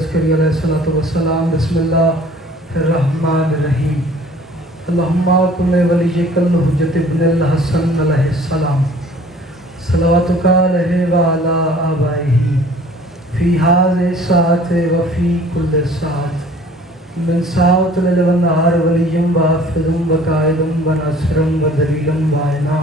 العسکری علیہ الصلوۃ والسلام بسم اللہ الرحمن الرحیم اللہم کل ولیک الحجۃ ابن الحسن علیہ السلام صلواتک علیہ وعلی آبائہ فی ھذہ الساعۃ وفی کل ساعۃ من ساعۃ اللیل والنہار ولی وحافظ وقائد وناصر ودلیل وعینا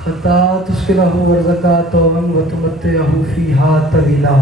حتی تسکنہ ورزقہ طوعا وتمتعہ فیہا طویلا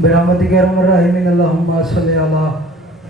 برحمتک یا ارحم الراحمین اللہم صلی علی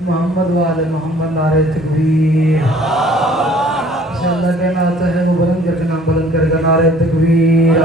محمد وعلی محمد نعرہ تکبیر اسے اللہ کہنا آتا ہے وہ بلند کر کے نام بلند کرے گا نعرہ تکبیر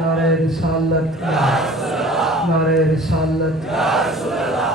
نعرہ رسالت نعرہ رسالت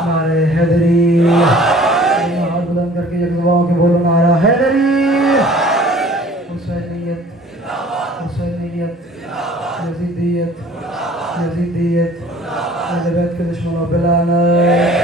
نعرہ حیدری ہاتھ بلند کر کے دعاؤں کے بولو نعرہ حیدری حسینیت حسینیت یزیدیت یزیدیت اہل بیت کے دشمنوں پہ لعنت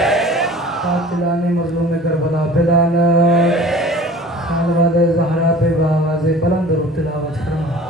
قاتلان مظلوم کربلا پہ لعنت خانواد زہرا پہ بآواز بلند و تلاوت فرما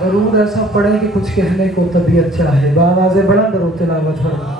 درود ایسا پڑھیں کہ کچھ کہنے کو طبیعت چاہے بآواز بلند و تلاوت فرما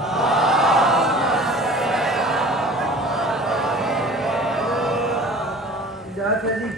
اجازت ہے جی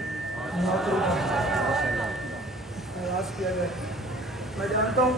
میں جانتا ہوں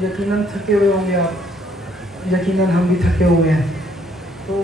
یقیناً تھکے ہوئے ہوں گے آپ یقیناً ہم بھی تھکے ہوئے ہیں تو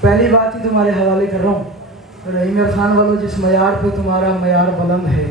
پہلی بات ہی تمہارے حوالے کر رہا ہوں رحیم عرفان والوں جس معیار پہ تمہارا معیار بلند ہے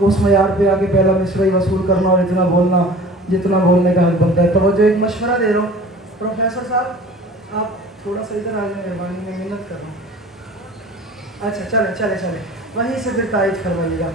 اس معیار پہ آگے پہلا مصرعی وصول کرنا اور اتنا بولنا جتنا بولنے کا حق بنتا ہے توجہ ایک مشورہ دے رہا ہوں پروفیسر صاحب آپ تھوڑا سا ادھر آ جائیں مہربانی میں محنت کر رہا ہوں اچھا چلے چلے چلے وہیں سے پھر تائید کروائیے گا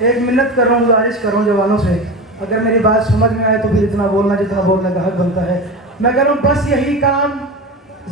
ایک منت کر رہا ہوں گزارش کر رہا ہوں جوانوں سے اگر میری بات سمجھ میں آئے تو پھر اتنا بولنا جتنا بولنے کا حق بنتا ہے میں کہہ رہا ہوں بس یہی کام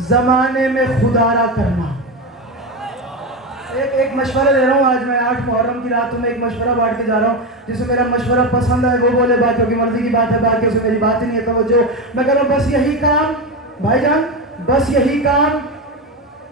زمانے میں خدارا کرنا ایک مشورہ دے رہا ہوں آج میں 8 محرم کی رات میں ایک مشورہ بانٹ کے جا رہا ہوں جسے میرا مشورہ پسند ہے وہ بولے باقیوں کی مرضی کی بات ہے باقیوں سے میری بات ہی نہیں ہے توجہ میں کہہ رہا ہوں بس یہی کام بھائی جان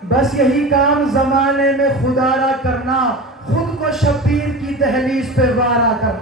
بس یہی کام زمانے میں خدارا کرنا خود کو شبیر کی دہلیز پہ وارا کر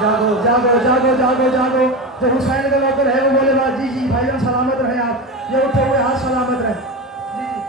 جاگو جاگو جاگو جاگو جاگو جو حسین کا نوکر ہے وہ بولے بات جی جی بھائی جان سلامت رہے آپ یہ اٹھے ہوئے ہاتھ سلامت رہے جی جی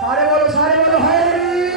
سارے بولو حیدری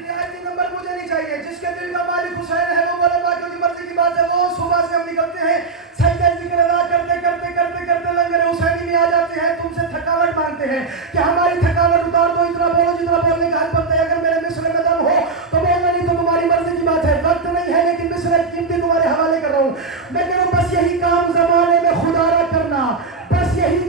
رعایتی نمبر مجھے نہیں چاہیے جس کے دل کا مالک حسین ہے وہ بولے باقیوں کی مرضی کی بات ہے وہ صبح سے ہم نکلتے ہیں سجدہ ذکر ادا کرتے کرتے کرتے کرتے لنگر حسینی میں آ جاتے ہیں تم سے تھکاوٹ مانگتے ہیں کہ ہماری تھکاوٹ اتار دو اتنا بولو جتنا بولنے کا حق بنتا ہے اگر میرے مصر میں دم ہو تو بولنا نہیں تو تمہاری مرضی کی بات ہے وقت نہیں ہے لیکن مصر قیمتی تمہارے حوالے کر رہا ہوں میں کہہ رہا ہوں بس یہی کام زمانے میں خدارا کرنا بس یہی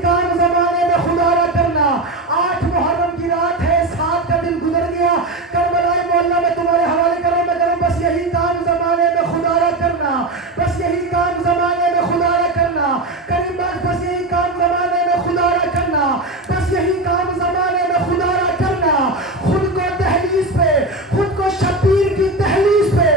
کام زمانے میں خدارا کرنا 8 محرم کی رات ہے 7 کا دن گزر گیا کربلا معلیٰ میں تمہارے حوالے کر رہا ہوں میں کہہ رہا ہوں بس یہی کام زمانے میں خدارا کرنا بس یہی کام زمانے میں خدارا کرنا کریم باغ بس یہی کام زمانے میں خدارا کرنا بس یہی کام زمانے میں خدارا کرنا خود کو دہلیز پہ خود کو شبیر کی دہلیز پہ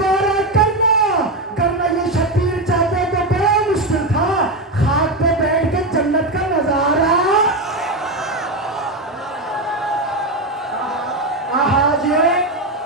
وارا کرنا یہ شبیر چاہتے تو بڑا مشکل تھا خاک پہ بیٹھ کے جنت کا نظارہ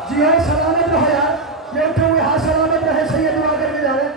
جی سلامت رہو یار یہ اٹھے ہوئے ہاتھ سلامت رہے سید دعا کر کے جا رہے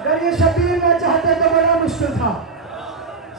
اگر یہ شبیر نہ چاہتے تو بڑا مشکل تھا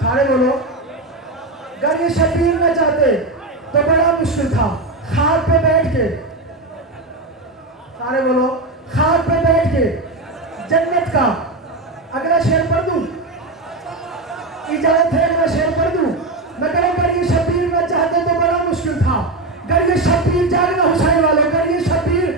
سارے بولو اگر یہ شبیر نہ چاہتے تو بڑا مشکل تھا خاک پہ بیٹھ کے سارے بولو خاک پہ بیٹھ کے جنت کا اگلا شعر پڑھ دوں اجازت ہے اگلا شعر پڑھ دوں میں کہوں اگر یہ شبیر نہ چاہتے تو بڑا مشکل تھا اگر یہ شبیر جاگنا حسین والوں اگر یہ شبیر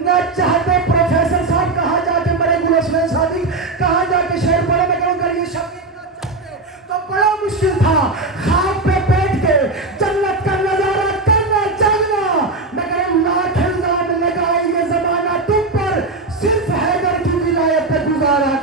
نہ چاہتے پروفیسر صاحب کہاں جا کے مرے گل حسین صادق کہاں جا کے شعر پڑھے میں کہوں اگر یہ شبیر نہ چاہتے تو بڑا مشکل تھا خواب پہ بیٹھ کے جنت کا نظارہ کرنا جاگنا میں کہوں لاکھ الزام لگائے یہ زمانہ تم پر صرف حیدر کی ولایت پہ گزارا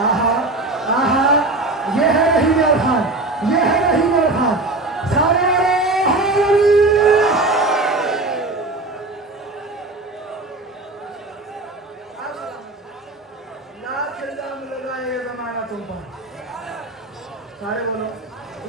آہا یہ ہے رحیم عرفان یہ ہے رحیم عرفان سارے لاکھ الزام لگائے یہ زمانہ تم پر سارے بولو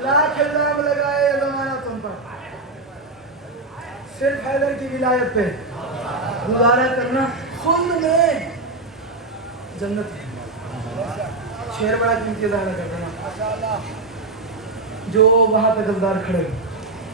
لاکھ الزام لگائے یہ زمانہ تم پر صرف حیدر کی ولایت پہ گزارا کرنا खुल्द में जन्नत है। शेर बड़ा कीमती अदा करते हैं जो वहाँ पे दिलदार खड़े हो,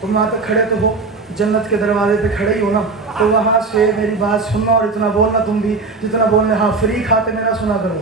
तुम वहाँ पे खड़े तो हो, जन्नत के दरवाजे पे खड़े ही हो ना, तो वहाँ से मेरी बात सुनना और इतना बोलना तुम भी जितना बोलने, हाँ फ्री खाते मेरा सुना करो।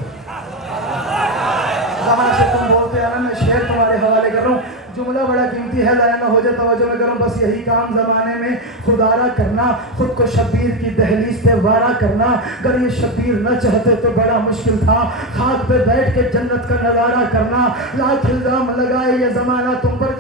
वहाँ से तुम बोलते आना, मैं शेर तुम्हारे हवाले कर रहा हूँ, जुमला बड़ा कीमती है, लाया ना हो जाए तवज्जो में करो। बस यही काम ज़माने में खुदारा करना, खुद को शब्बीर की दहलीज पे वारा करना। अगर ये शब्बीर न चाहते तो बड़ा मुश्किल था, खाक पे बैठ के जन्नत का नज़ारा करना। लाख इल्ज़ाम लगाए ये ज़माना तुम पर,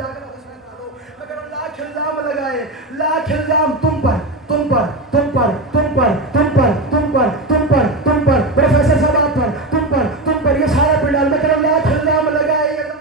मगर लाख इल्ज़ाम लगाए, लाख इल्ज़ाम तुम पर, तुम पर, तुम पर, तुम पर, तुम पर, तुम पर, तुम पर, तुम पर, प्रोफेसर साहब आप पर, तुम पर, ये सारा पिंडाल में करो। लाख इल्ज़ाम लगाए ये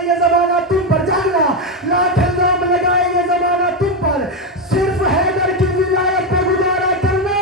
ये ज़माना तुम पर, जागना, लाख इल्ज़ाम लगाए ये ज़माना तुम पर, सिर्फ हैदर की विलायत पे गुजारा करना।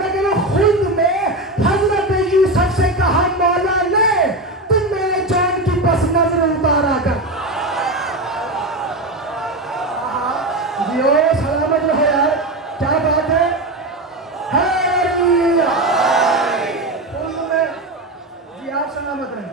मगर खुद में हज़रत यूसुफ से कहा मौला ने, तुम मेरे जान की बस नजर उतारा कर। जियो सलामत रहो यार, क्या बात है। खुद में जी आप सलामत रहें,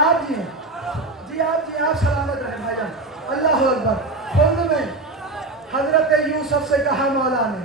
आप जी आप सलामत रहे भाईजान, अल्लाह अकबर। खुद में हजरत यूसुफ से कहा मौला ने,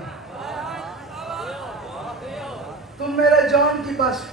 तुम मेरे जान की बस।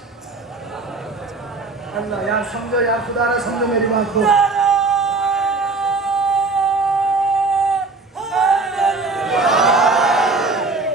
अल्लाह यार समझो यार, खुदा समझो मेरी बात को।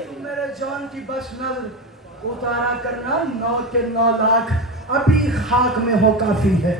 तुम मेरे जान की बस नजर उतारा करना, 9 के 9 लाख अभी खाक में हो काफी है।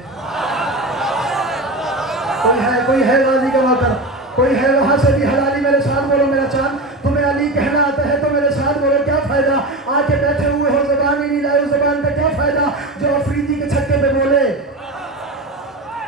कोई है गाजी का नौकर, कोई है वहां से भी हलाली, मेरे साथ बोलो मेरा चांद। तुम्हें अली कहना आता है तो मेरे साथ बोलो, क्या फायदा आके बैठे हुए हो, ज़बान ही नहीं लाए, उस ज़बान का क्या फायदा जो अफरीदी के छक्के पे बोले।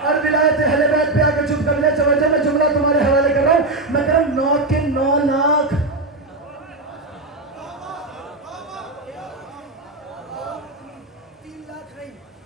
और विलायत अहले बैत पे आके चुप कर ले। तवज्जो में जुमला तुम्हारे हवाले कर रहा हूँ, मैं कह रहा हूँ 9 के 9 लाख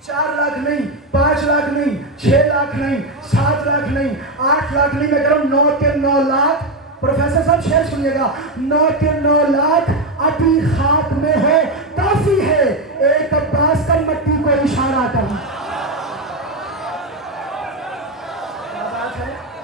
4 लाख नहीं, 5 लाख नहीं, 6 लाख नहीं, 7 लाख नहीं, 8 लाख नहीं, मैं कह रहा हूँ 9 के 9 लाख। प्रोफेसर साहब शेर सुनिएगा, 9 के 9 लाख अभी खाक में हो काफी है, एक अब्बास का मट्टी को इशारा करना।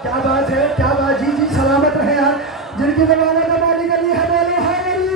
क्या बात है, क्या बात। जी जी सलामत रहे यार, जिनकी ज़बान का मालिक अली है, बोलो है अली।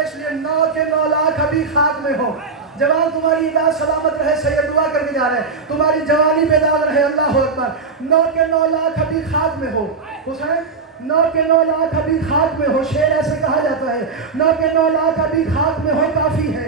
इसलिए 9 के 9 लाख अभी खाक में हो। जवान तुम्हारी इलाज सलामत रहे, सैयद दुआ करके जा रहे हैं, तुम्हारी जवानी बेदाग रहे, अल्लाह अकबर। 9 के 9 लाख अभी खाक में हो हुसैन, 9 के 9 लाख अभी खाक में हो। शेर ऐसे कहा जाता है, 9 के 9 लाख अभी खाक में हो काफी है,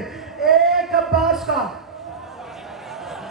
एक अब्बास का।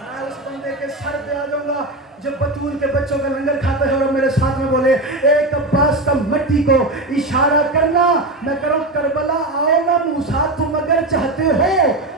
मैं उस बंदे के सर पे आ जाऊंगा जब बतूल के बच्चों का लंगर खाता है और मेरे साथ में बोले एक अब्बास का मट्टी को इशारा करना। मैं करूं करबला आओ ना मूसा, तुम अगर चाहते हो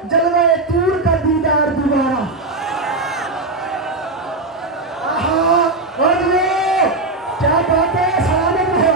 जलवाए तूर का दीदार दोबारा। और क्या बात है, सलामत है।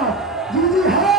जी जी है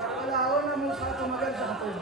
करबला आओ ना मूसा, तुम अगर चाहते हो,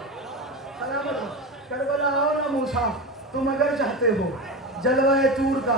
सलामत हो। करबला आओ ना मूसा, तुम अगर चाहते हो जलवाए तूर का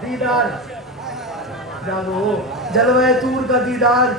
दीदार, जानो जलवाए तूर का दीदार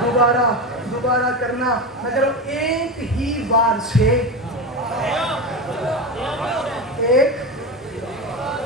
दोबारा दोबारा करना। मगर एक ही बार से एक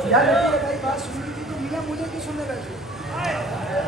यार बात सुनी थी तो मिला मुझे क्यों सुनने बैठे।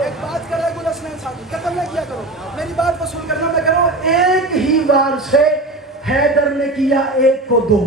एक बात कर रहे गुल हसनैन साहब, कदम ना किया करो, मेरी बात वसूल करना। मैं करो एक ही बार से हैदर ने किया 1 को 2।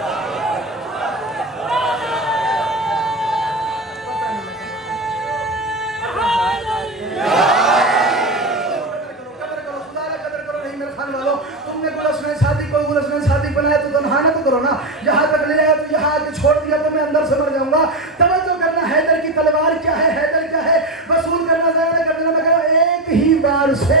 करो ना, यहाँ तक ले आया तो यहाँ आके छोड़ दिया तो मैं अंदर से मर जाऊंगा। तवज्जो करना, हैदर की तलवार क्या है, हैदर क्या है, वसूल करना ज़्यादा कर देना। मगर एक ही बार से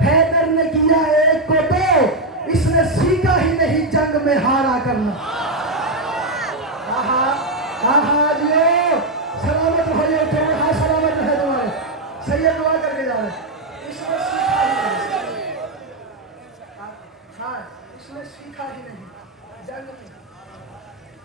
हैदर ने किया 1 को 2, इसने सीखा ही नहीं जंग में हारा करना। सलामत हो जाए, सलामत रहे तुम्हारे, सैयद दुआ करके जा रहे, इसने सीखा ही नहीं। हाँ इसने सीखा ही नहीं जंग में।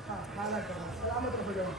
हाँ खाना करो, सलामत हो जाओ।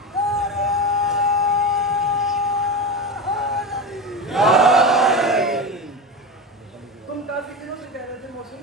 तुम काफी दिनों से कह रहे थे मौसम,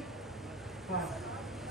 हाँ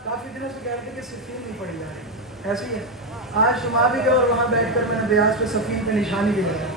काफी दिनों से कह रहे थे कि सफीन नहीं पड़ी जा रही, ऐसी है। आज जुमा भी गए और वहाँ बैठकर मैंने ब्याज पे सफीन पे निशानी भी लगाई,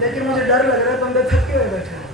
लेकिन मुझे डर लग रहा है बंदे थके हुए बैठे हैं।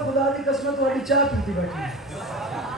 खुदा की कसम तुम्हारी चाह पीती बैठी,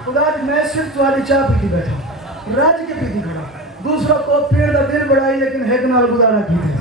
खुदा की मैं सिर्फ तुम्हारी चाह पीती बैठा, राज के पीती खड़ा, दूसरा को पेड़ का दिल बढ़ाई लेकिन हेक नाल गुजारा की थे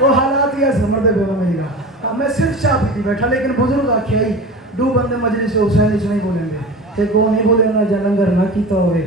वो हालात ही समझ दे बोला मेरी गा। मैं सिर्फ चाह पीती बैठा, लेकिन बुजुर्ग आखे आई दो बंदे मजलिस से हुसैन नहीं बोलेंगे, ते को नहीं बोलेंगे जब लंगर ना कीता होवे,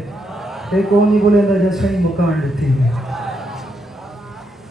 ते को नहीं बोलेंगे जब सही मुकान देती हो,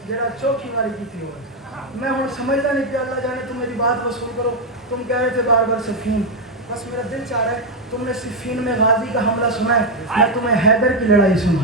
जरा चौकी वाली की थी। मैं हूँ समझता नहीं कि अल्लाह जाने तुम मेरी बात वसूल करो। तुम कह रहे थे बार बार सफीन, बस मेरा दिल चाह रहा है तुमने सफीन में गाजी का हमला सुना है, मैं तुम्हें हैदर की लड़ाई सुना।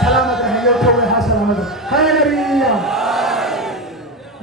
सलामत रहिए, हाँ सलामत है नबी।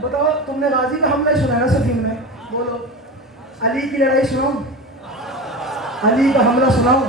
बताओ तुमने गाजी का हमला सुना है सफीन में, बोलो। अली की लड़ाई सुनाओ, अली का हमला सुनाओ,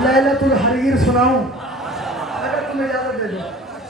लैलतुल हरीर सुनाओ, अगर तुम्हें इजाजत दे दो।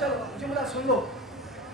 चलो जुमला सुन लो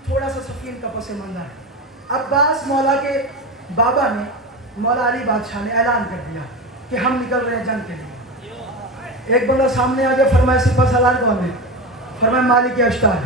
थोड़ा सा सफीन का पस मंदा है। अब्बास मौला के बाबा ने, मौला अली बादशाह ने ऐलान कर दिया कि हम निकल रहे हैं जंग के लिए। एक बंदा सामने आ गया, फरमाया सिपह सालार कौन है? फरमाया मालिक अश्तार।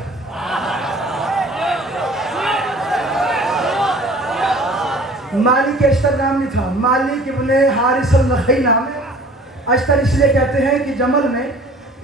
मालिक अश्तर नाम नहीं था, मालिक इब्ने हारिस अल-नखई नाम है। अश्तर इसलिए कहते हैं कि जमल में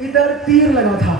इधर तीर लगा था,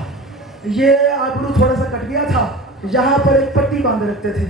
ये आबरू थोड़ा सा कट गया था, यहाँ पर एक पट्टी बांधे रखते थे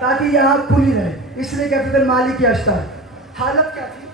ताकि यहाँ खुली रहे, इसलिए कहते थे मालिक अश्तर। हालत क्या थी?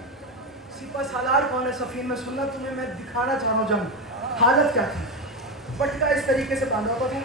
सिपह सालार कौन है सफीन में सुनना, तुम्हें मैं दिखाना चाह रहा हूँ जंग। हालत क्या थी? पटका इस तरीके से बांधा होता था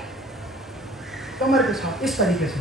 कमर के साथ, इस तरीके से।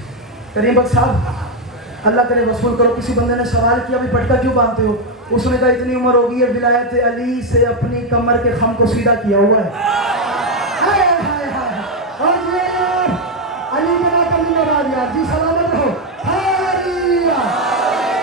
करीम बख्श साहब अल्लाह करे वसूल करो, किसी बंदे ने सवाल किया भी पटका क्यों बांधते हो? उसने कहा इतनी उम्र होगी है, विलायत अली से अपनी कमर के खम को सीधा किया हुआ है। अली के ना करने के बाद यार जी सलामत रहो,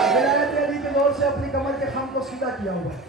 विलायत अली के दौर से अपनी कमर के खम को सीधा किया हुआ है।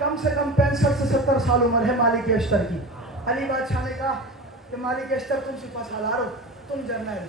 कम से कम 65 से 70 साल उम्र है मालिक अश्तर की। अली बादशाह ने कहा कि मालिक अश्तर तुम सिपह सालार हो, तुम जर्नल।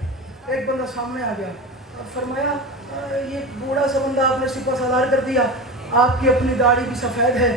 एक बंदा सामने आ गया और फरमाया ये बूढ़ा सा बंदा आपने सिपह सालार कर दिया, आपकी अपनी दाढ़ी भी सफ़ेद है,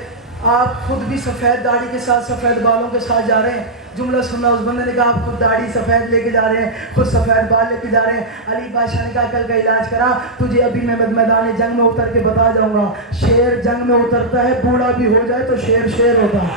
आप खुद भी सफ़ेद दाढ़ी के साथ सफ़ेद बालों के साथ जा रहे हैं। जुमला सुनना, उस बंदे ने कहा आप खुद दाढ़ी सफ़ेद लेके जा रहे हैं, खुद सफ़ेद बाल लेके जा रहे हैं। अली बादशाह ने कहा कल का इलाज करा, तुझे अभी मैं मैदान जंग में उतर के बता जाऊंगा। शेर जंग में उतरता है, बूढ़ा भी हो जाए तो शेर शेर होता है।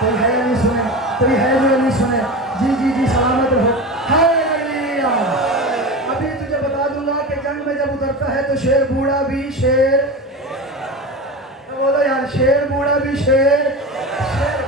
कोई है या नहीं सुने? कोई है या नहीं सुने? जी जी जी सलामत रहो। अभी तुझे बता दूंगा कि जंग में जब उतरता है तो शेर बूढ़ा भी शेर, बोलो यार, शेर बूढ़ा भी शेर शेर।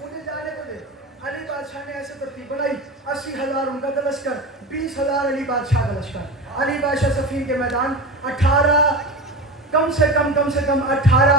मुझे जाने को दे। अली बादशाह ने ऐसे तरतीब बनाई, 80,000 उनका लश्कर, 20,000 अली बादशाह का लश्कर। अली बादशाह सफीन के मैदान 18 कम से कम 18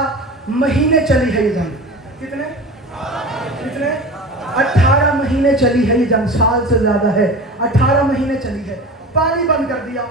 महीने चली है ये जंग। कितने 18 महीने चली है ये जंग, साल से ज्यादा है। 18 महीने चली है। पानी बंद कर दिया,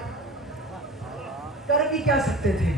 कर भी क्या सकते थे?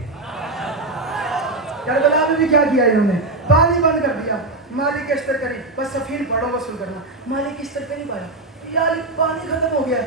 करबला में भी क्या किया इन्होंने? पानी बंद कर दिया। मालिक अश्तर करी, बस सफीन पढ़ो वसूल करना। मालिक अश्तर कर नहीं पाया, यार पानी खत्म हो गया।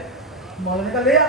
मौला ने कहा ले आ।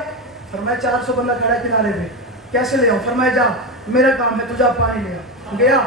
फरमाया 400 बंदा खड़ा किनारे पे, कैसे ले आऊं? फरमाया जा, मेरा काम है, तुझा पानी ले आ। गया,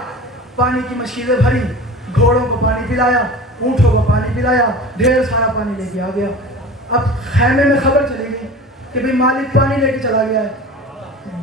पानी की मशीनें भरी, घोड़ों को पानी पिलाया, ऊँटों को पानी पिलाया, ढेर सारा पानी लेके आ गया। अब खैमे में खबर चली गई कि भाई मालिक पानी लेके चला गया है।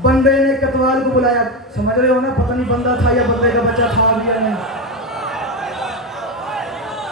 बंदे ने कतवाल को बुलाया, समझ रहे हो ना, पता नहीं बंदा था या बंदे का बच्चा था या नहीं,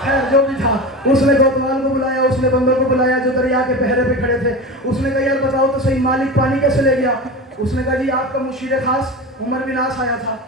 खैर जो भी था, उसने कोतवाल को बुलाया, उसने बंदों को बुलाया जो दरिया के पहरे पे खड़े थे। उसने कहा यार बताओ तो सही, मालिक पानी कैसे ले गया? उसने कहा जी आपका मुशीर खास उमर बिन आस आया था,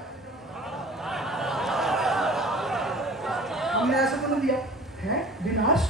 हमने ऐसे तो नहीं दिया है। बिनाश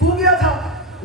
तू गया था?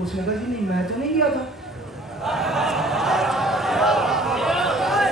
उसने कहा जी नहीं मैं तो नहीं गया था।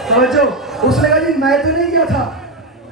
समझो, उसने कहा जी मैं मैं तो नहीं गया था।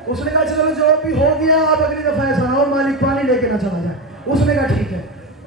उसने कहा चलो जो भी हो गया आप अगली दफा ऐसा ना हो मालिक पानी लेके ना चला जाए। उसने कहा ठीक है।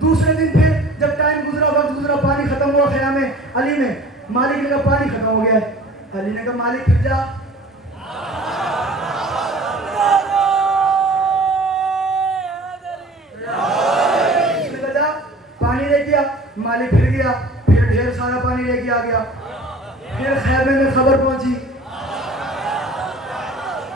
दूसरे दिन फिर जब टाइम गुजरा, वक्त गुजरा, पानी खत्म हुआ ख़याम अली में, मालिक ने कहा पानी खत्म हो गया है। अली ने कहा मालिक फिर जा। उसने कहा जा पानी लेके आ। मालिक फिर गया, फिर ढेर सारा पानी लेके आ गया। फिर खैमे में खबर पहुंची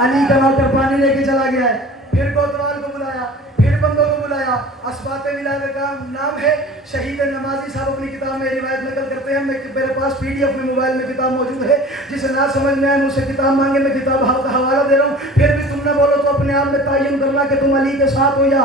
अली का नौकर पानी लेके चला गया है। फिर कोतवाल को बुलाया, फिर बंदों को बुलाया। असबाते मिलाने का नाम है शहीद नमाजी साहब अपनी किताब में रिवायत नकल करते हैं। मेरे पास PDF में मोबाइल में किताब मौजूद है। जिसे ना समझ में आए मुझसे किताब मांगे, मैं किताब का हवाला दे रहा हूँ। फिर भी तुमने बोलो तो अपने आप में तायन करना कि तुम अली के साथ हो या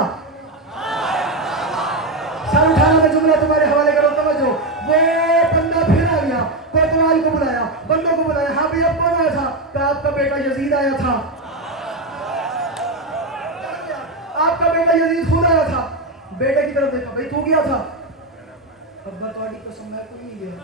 सर उठाना का जुमला तुम्हारे हवाले करो। तवज्जो, वो बंदा फिर आ गया, कोतवाल को बुलाया, बंदों को बुलाया। हाँ भैया कौन आया था? तो आपका बेटा यजीद आया था। आपका बेटा यजीद खुद आया था। बेटे की तरफ देखा, भाई तू गया था? अब्बा तुम्हारी कसम मैं कोई नहीं गया।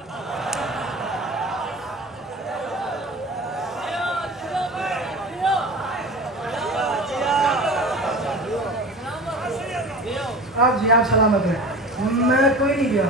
आप जी आप सलामत है, मैं कोई नहीं गया।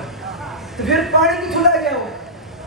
तो फिर पानी नहीं खुला गया हो?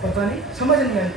पता नहीं, समझ नहीं आई।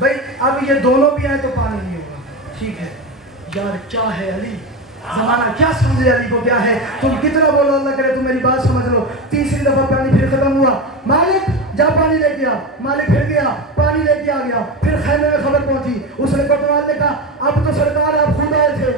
भाई अब ये दोनों भी आए तो पानी नहीं होगा। ठीक है यार, क्या है अली जमाना, क्या समझे अली को क्या है? तुम कितना बोलो अल्लाह करे तुम मेरी बात समझ लो। तीसरी दफा पानी फिर खत्म हुआ। मालिक जा पानी लेके आ। मालिक फिर गया, पानी लेके आ गया। फिर खैमे में खबर पहुंची। उसने कोतवाल ने कहा अब तो सरकार आप खुद आए थे।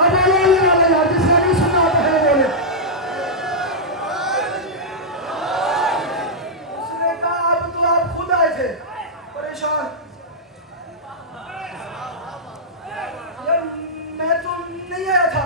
अब जिसने नहीं सुना तो है बोले। उसने कहा अब तो आप खुद आए थे। परेशान, यार मैं तो नहीं आया था,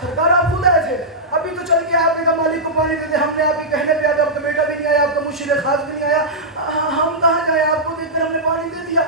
सरकार आप खुद आए थे। अभी तो चल के आपने कहा मालिक को पानी दे दे, हमने आपके कहने पे आया, आपका बेटा भी नहीं आया, आपका मुर्शिद खास भी नहीं आया। हम कहाँ जाए? आपको देखकर हमने पानी दे दिया।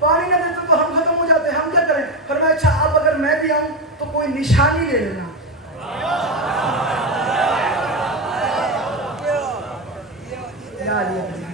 पानी ना देते तो हम खत्म हो जाते, हम क्या करें? फरमाया अच्छा अब अगर मैं भी आऊं तो कोई निशानी ले लेना।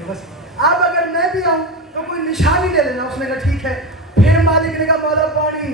बस अब अगर मैं भी आऊं तो कोई निशानी ले लेना। उसने कहा ठीक है। फिर मालिक ने कहा मौला पानी,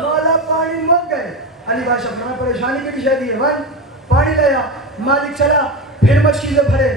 मौला पानी मुक गए। अली बादशाह फरमाया परेशानी की विषय दी है। वन पानी लाया, मालिक चला, फिर मछली से भरे,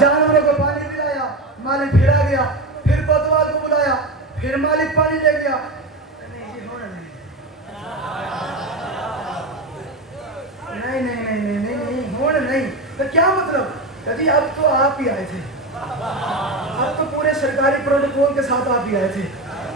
जानवरों को पानी पिलाया। मालिक फिर आ गया, फिर कोतवाल को बुलाया, फिर मालिक पानी ले गया। नहीं नहीं नहीं नहीं नहीं नहीं होना नहीं। तो क्या मतलब? कभी अब तो आप ही आए थे, अब तो पूरे सरकारी प्रोटोकॉल के साथ आप ही आए थे।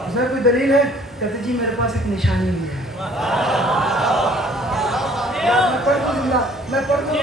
उसमें कोई दलील है? कहते जी मेरे पास एक निशानी भी है। मैं पढ़ दूँ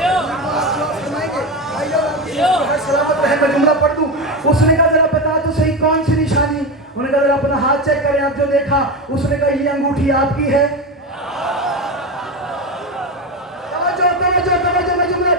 सलामत रहे, मैं जुमला पढ़ दूँ। उसने कहा जरा बता तो सही कौन सी निशानी? उन्होंने कहा जरा अपना हाथ चेक करें। आप जो देखा, उसने कहा ये अंगूठी आपकी है। मैं जुमला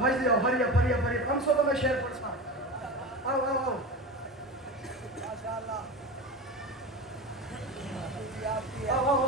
भाई दिया, हरिया हरिया हरिया हम सो तो मैं शेयर पढ़ सा। आओ आओ आओ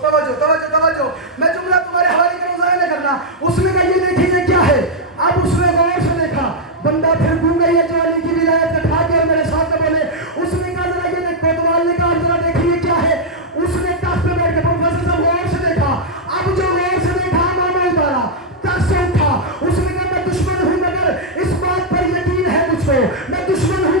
तवज्जो, मैं जुमला तुम्हारे हवाले करूं, ज़ाहिर नहीं करना। उसने कहा ये देखिए ये क्या है? अब उसने गौर से देखा, बंदा फिर घूम गई है जो अली की विलायत का खा के और मेरे साथ बोले। उसने कहा जरा ये देख, कोतवाल ने कहा जरा देखिए क्या है? उसने तख्त पे बैठ के प्रोफेसर साहब गौर से देखा। अब जो गौर से देखा मामा उतारा, तख्त से उठा। उसने कहा मैं दुश्मन हूं मगर इस बात पर यकीन है मुझको, मैं दुश्मन हूं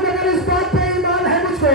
मगर इस बात पे ईमान है मुझको।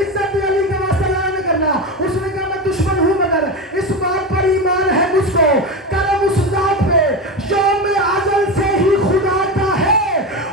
इज्जत अली का वास्ता नहीं करना। उसने कहा मैं दुश्मन हूं मगर इस बात पर ईमान है मुझको। करम उस जात पे यौम अज़ल से ही खुदा का है।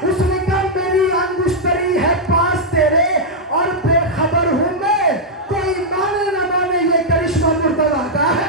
उसने कहा मेरी अंगुश्तरी है पास तेरे और बेखबर हूं मैं, कोई माने न माने ये करिश्मा मुर्तज़ा का है।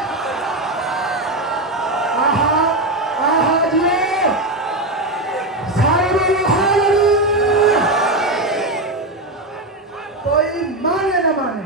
आहा आहा जी कोई माने न माने।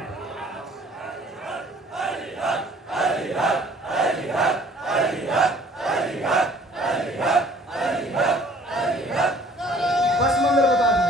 बस मंदिर बता दो,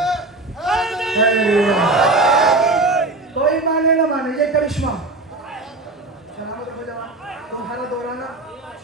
कोई माने न माने ये करिश्मा। सलामत हो जवान, तुम्हारा दौराना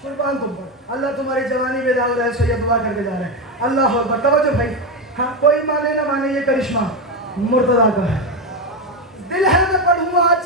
कुर्बान तुम पर। अल्लाह तुम्हारी जवानी में दाव रहे, सो ये दुआ करके जा रहे हैं। अल्लाह अकबर। तवज्जो भाई, हाँ कोई माने ना माने ये करिश्मा मुर्तजा का है। दिल है मैं पढ़ूं आज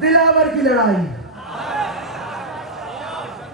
दिलावर की लड़ाई।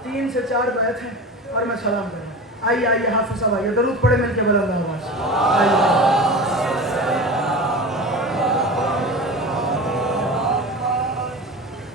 3 से 4 बैत हैं और मैं सलाम करूँ। आइए आइए हाफिज साहब आइए, दरूद पढ़े मिलके बुलंद आवाज।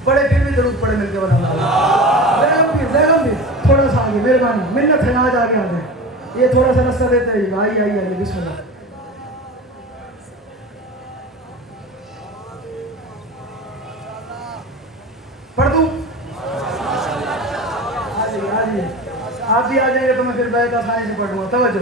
बड़े फिर भी दरूद पढ़े मिलके बुलंद आवाज। थोड़ा सा आगे मेहरबानी, मिन्नत है, आज आगे आ जाए। ये थोड़ा सा रास्ता देते रहिएगा। आइए आइए आइए बिस्मिल्लाह। पढ़ दूं? आप भी आ जाएंगे तो मैं फिर बैठ आसानी से पढ़ूंगा। तवज्जो,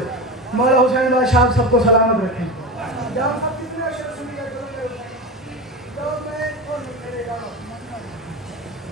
मौला हुसैन बादशाह सबको सलामत रखें।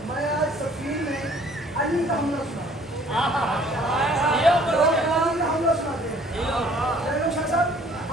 मैं आज सफीर में अली का हमला सुना।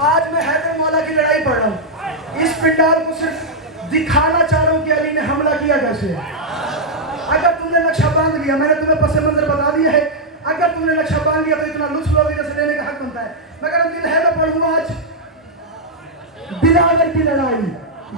आज मैं हैदर मौला की लड़ाई पढ़ रहा हूँ। इस पिंडाल को सिर्फ दिखाना चाह रहा हूँ कि अली ने हमला किया कैसे। अगर तुमने नक्शा बांध लिया, मैंने तुम्हें पस मंजर बता दिया है, अगर तुमने नक्शा बांध लिया तो इतना लुत्फ लोगे जैसे लेने का हक बनता है। मगर दिल है मैं पढ़ूंगा आज दिलावर की लड़ाई।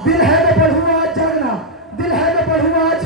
दिल है मैं पढ़ूंगा आज जागना। दिल है मैं पढ़ूंगा आज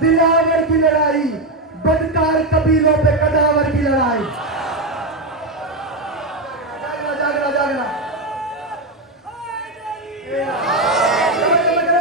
दिलावर की लड़ाई। बदकार कबीलों पे कदावर की लड़ाई। जागना जागना जागना।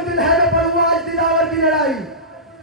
दिल है मैं पढ़ूंगा आज दिलावर की लड़ाई।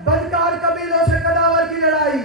बदकार कबीलों से कदावर की लड़ाई।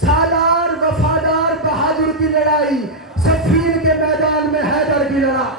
सालार वफादार बहादुर की लड़ाई। सफीर के मैदान में हैदर की लड़ाई।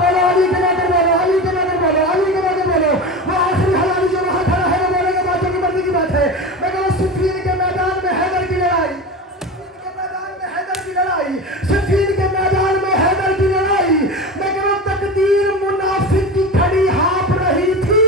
बोलो अली के नगर बोलो, अली के नगर बोलो, अली के नगर बोलो। वो आखिरी हलाली जो वहां खड़ा है वो बोलेगा बातों की मर्जी की बात है। मगर सफीर के मैदान में हैदर की लड़ाई। सफीर के मैदान में हैदर की लड़ाई। सफीर के मैदान में हैदर की लड़ाई। मगर तकदीर मुनाफिक की खड़ी हाँप रही थी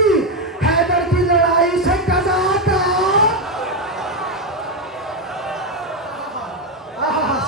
हैदर की लड़ाई से कदा का।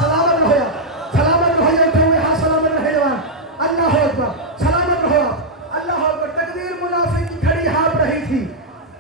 सलामत रहो यार, सलामत रहो यार, उठे हुए हाथ सलामत रहे जवान। अल्लाह अकबर, सलामत रहो आप। अल्लाह अकबर। तकदीर मुनाफिक की खड़ी हाँप रही थी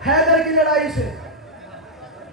हैदर की लड़ाई से।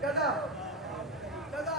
गदा गदा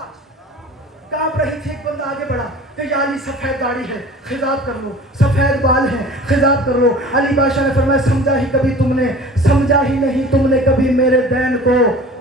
कांप रही थी। एक बंदा आगे बढ़ा कि या अली सफेद दाढ़ी है खिजाब कर लो, सफेद बाल हैं खिजाब कर लो। अली बादशाह ने फरमाया समझा ही कभी तुमने, समझा ही नहीं तुमने कभी मेरे दैन को।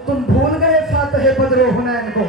तुम भूल गए फातह बदरो हुनैन को।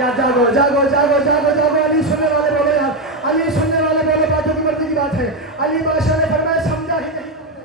या जागो जागो जागो जागो जागो। अली सुनने वाले बोलो यार, अली सुनने वाले बोलो, बातों की मर्जी की बात है। अली बादशाह ने फरमाया समझा ही नहीं तुमने,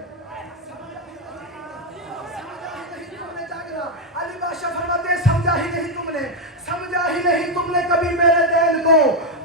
जागना। अली बादशाह फरमाते हैं समझा ही नहीं तुमने, समझा ही नहीं तुमने कभी मेरे दैन को।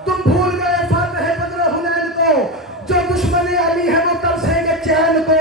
तुम भूल गए फातह बदरो हुनैन को। जो दुश्मन अली है वो तरसेंगे चैन को।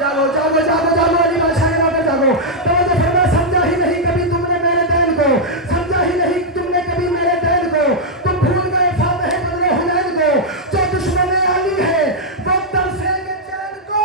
जागो जागो जागो जागो। अली बादशाह ने आकर जागो। तो फरमाया समझा ही नहीं कभी तुमने मेरे दैन को, समझा ही नहीं तुमने कभी मेरे दैन को। तुम भूल गए फातह बदरो हुनैन को। जो दुश्मन अली है वो तरसेंगे चैन को।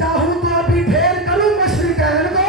चाहूं तो अभी ढेर करूं मशरिकैन को।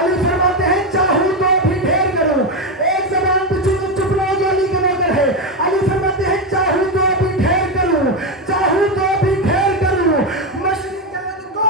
अली फरमाते हैं चाहूं तो अभी ढेर करूं। एक जबान पे चुप रहो जो अली के नौकर है। अली फरमाते हैं चाहूं तो अभी ढेर करूं, चाहूं तो अभी ढेर करूं मशरिकैन को।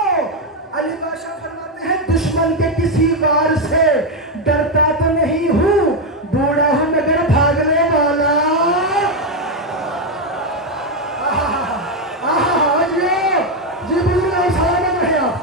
अली बादशाह फरमाते हैं दुश्मन के किसी वार से डरता तो नहीं हूं, बूढ़ा हूं मगर भागने वाला। जी बुजुर्ग सलामत रहे आप।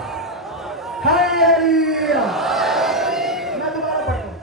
हाय अली। मैं दोबारा पढ़ता हूं।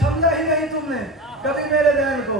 समझा ही नहीं तुमने कभी मेरे दैन को।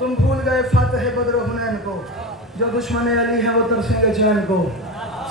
तुम भूल गए फातह बदरो हुनैन को। जो दुश्मन अली है वो तरसेंगे चैन को।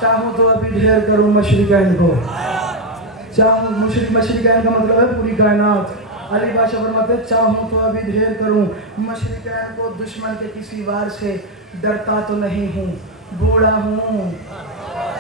चाहूं तो अभी ढेर करूं मशरिकैन को। चाहूं मशरिकैन का मतलब है पूरी कायनात। अली बादशाह फरमाते चाहूं तो अभी ढेर करूं मशरिकैन को। दुश्मन के किसी वार से डरता तो नहीं हूं, बूढ़ा हूं।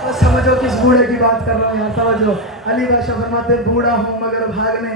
तो समझो किस बूढ़े की बात कर रहा हूं यार, समझो। अली बादशाह फरमाते बूढ़ा हूं मगर भागने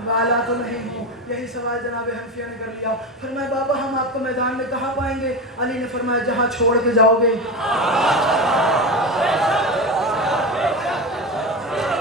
वाला तो नहीं हूं। यही सवाल जनाब हनफिया ने कर लिया। फरमाया बाबा हम आपको मैदान में कहाँ पाएंगे। अली ने फरमाया जहाँ छोड़ के जाओगे।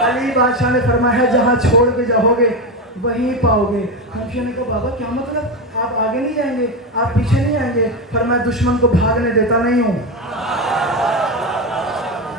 अली बादशाह ने फरमाया जहाँ छोड़ के जाओगे वहीं पाओगे। खमशे ने कहा बाबा क्या मतलब, आप आगे नहीं जाएंगे, आप पीछे नहीं आएंगे? फरमाया दुश्मन को भागने देता नहीं हूँ,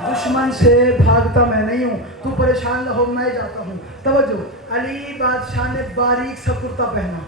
दुश्मन से भागता मैं नहीं हूँ, तू परेशान न हो, मैं जाता हूँ। तवज्जो, अली बादशाह ने बारीक सा कुर्ता पहना।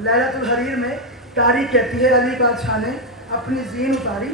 लैलतुल हरीर में तारीख कहती है अली बादशाह ने अपनी जीन उतारी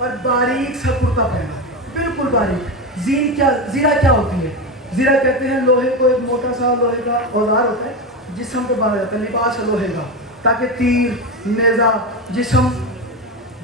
और बारीक सा कुर्ता पहना, बिल्कुल बारीक। जीन क्या, जीरा क्या होती है? जीरा कहते हैं लोहे को, एक मोटा सा लोहे का औजार होता है जिस्म पे बांधा जाता है, लिबास है लोहे का, ताकि तीर नेज़ा जिस्म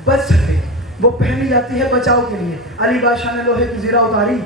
बच सके, वो पहनी जाती है बचाव के लिए। अली बादशाह ने लोहे की जीरा उतारी,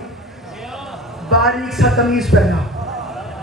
बारीक सा कमीज पहना।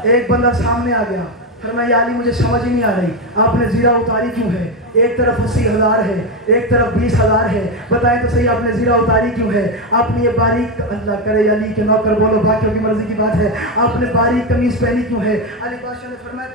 एक बंदा सामने आ गया, फरमाया या अली मुझे समझ ही नहीं आ रही, आपने जीरा उतारी क्यों है? एक तरफ 80,000 है, एक तरफ 20,000 है, बताएं तो सही आपने जीरा उतारी क्यों है? आपने ये बारीक, अल्लाह करे अली के नौकर बोलो, बाकियों की मर्जी की बात है, आपने बारीक कमीज पहनी क्यों है? अली बादशाह ने फरमाया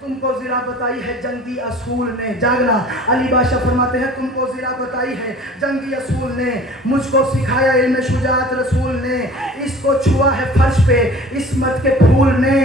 तुमको जीरा बताई है जंगी असूल ने, जागना। अली बादशाह फरमाते हैं तुमको जीरा बताई है जंगी असूल ने, मुझको सिखाया इल्म शुजात रसूल ने, इसको छुआ है फर्श पे इस्मत के फूल ने,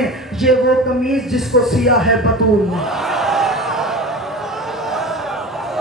ये वो कमीज जिसको सिया है बतूल ने।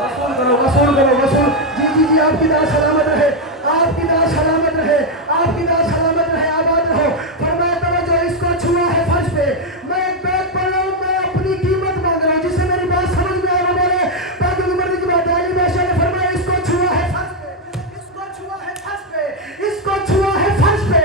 वसूल करो वसूल। जी आपकी दाद सलामत रहे, आपकी दाद सलामत रहे, आपकी दाद सलामत रहे, आबाद रहो। फरमाया तवज्जो, इसको छुआ है फर्श पे, मैं एक बैग पढ़ रहा हूँ, मैं अपनी कीमत मांग रहा हूँ, जिससे मेरी बात समझ में आए वो बोले बाकी की मर्जी की बात है। अली बादशाह ने फरमाया इसको छुआ है फर्श पे, इसको छुआ है फर्श पे, इसको छुआ है फर्श पे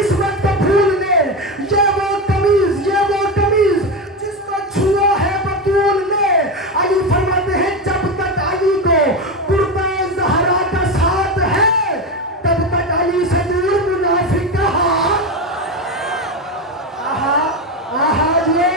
इस वक्त का फूल ने, ये वो कमीज, ये वो कमीज जिसको छुआ है बतूल ने। अली फरमाते हैं जब तक अली को कुर्ता ज़हरा का साथ है तब तक अली से दूर मुनाफिक कहा। आहा आहा, ये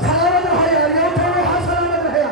सलामत रहे यार, ये उठो वहाँ सलामत रहे।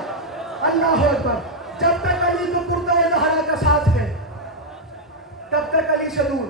अल्लाह अकबर। जब तक अली को कुर्ता ज़हरा का साथ है तब तक अली से दूर,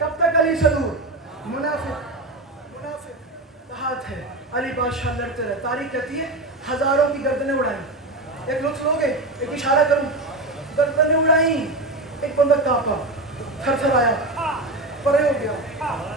तब तक अली से दूर मुनाफिक, मुनाफिक का हाथ है। अली बादशाह लड़ते रहे। तारीख कहती है हजारों की गर्दनें उड़ाई। एक लुत्फ लोगे, एक इशारा करूं, गर्दनें उड़ाई, एक बंदा कांपा, थरथराया, परे हो गया।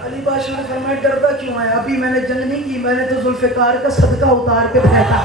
अली बादशाह ने फरमाया डरता क्यों है? अभी मैंने जंग नहीं की, मैंने तो जुल्फिकार का सदका उतार के फेंका।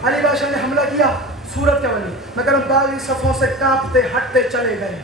अली बादशाह ने हमला किया, सूरत क्या बनी? मैं कह रहा हूँ बागी सफों से कांपते हटते चले गए।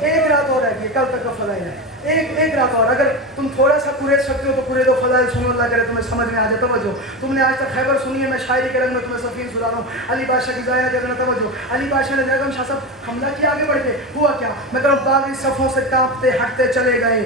एक रात और रहेगी, कल तक का फजाइल है, एक रात और। अगर तुम थोड़ा सा कुरेद सकते हो तो कुरेद दो, फजाइल सुनो, अल्लाह करे तुम्हें समझ में आ जाए। तवज्जो, तुमने आज तक खैबर सुनी है, मैं शायरी के रंग में तुम्हें सफीन सुना रहा हूँ। अली बादशाह की ज़ाहिरा कहना, तवज्जो, अली बादशाह ने बेगम शाह साहब हमला किया, आगे बढ़ के हुआ क्या? मैं कह रहा हूँ बागी सफों से कांपते हटते चले गए,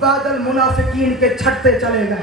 बादल मुनाफिकीन के छटते चले गए।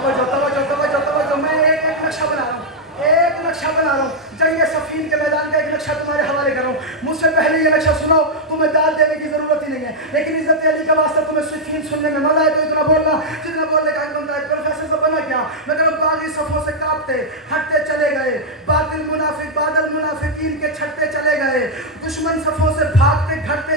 तवज्जो, मैं एक नक्शा बना रहा हूँ, एक नक्शा बना रहा हूँ, जंग सफीन के मैदान का एक नक्शा तुम्हारे हवाले कर रहा हूँ। मुझसे पहले ये नक्शा सुनाओ, तुम्हें दाल देने की जरूरत ही नहीं है, लेकिन इज्जत अली का वास्ता तुम्हें सफीन सुनने में मजा आए तो इतना बोलना जितना बोलने का हक बनता है। प्रोफेसर से बना क्या, मगर बागी सफों से कांपते हटते चले गए, बातिल मुनाफिक बादल मुनाफिकीन के छटते चले गए, दुश्मन सफों से भागते घटते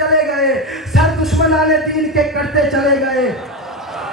चले गए, सर दुश्मनाने दीन के कटते चले गए।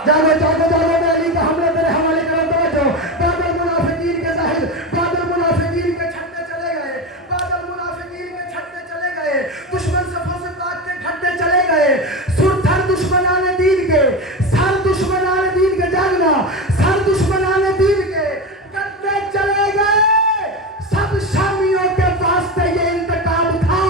जागो जागो जागो, मैं अली का हमला तेरे हवाले करो तवज्जो। बादल मुनाफिकीन के जाहिर, बादल मुनाफिकीन के छटते चले गए, बादल मुनाफिकीन के छटते चले गए, दुश्मन सफों से भागते घटते चले गए, सुरथर दुश्मनाने दीन के, सर दुश्मनाने दीन के, जागना सर दुश्मनाने दीन के कटते चले गए। सब शामियों के वास्ते ये इंतकाम था,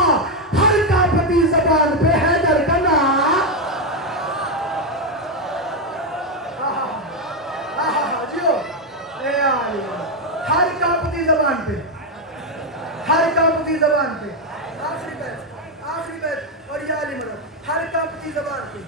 हर कापती ज़बान पे हैदर का नाम। हर कापती ज़बान पे, हर कापती ज़बान पे, आखिरी बैत और ये अली मदद, हर कापती ज़बान पे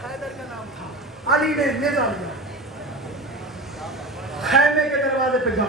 हैदर का नाम था। अली ने नेज़ा लिया, खैमे के दरवाजे पे जा,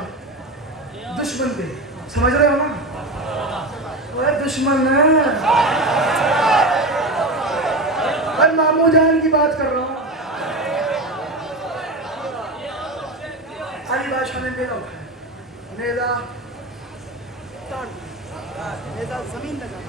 दुश्मन पे, समझ रहे हो ना, वो दुश्मन है। मैं मामू जान की बात कर रहा हूँ। अली बादशाह ने नेज़ा उठाया, नेज़ा नेज़ा जमीन लगा,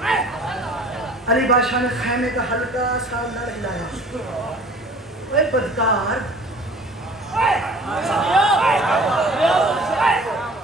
अली बादशाह ने खैमे का हल्का सा लड़ हिलाया। ओए बदकार,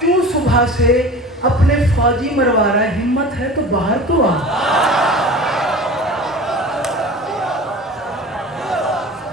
क्यों सुबह से अपने फौजी मरवा रहा है? हिम्मत है तो बाहर तो आ।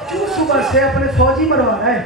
क्यों सुबह से अपने फौजी मरवा रहा है?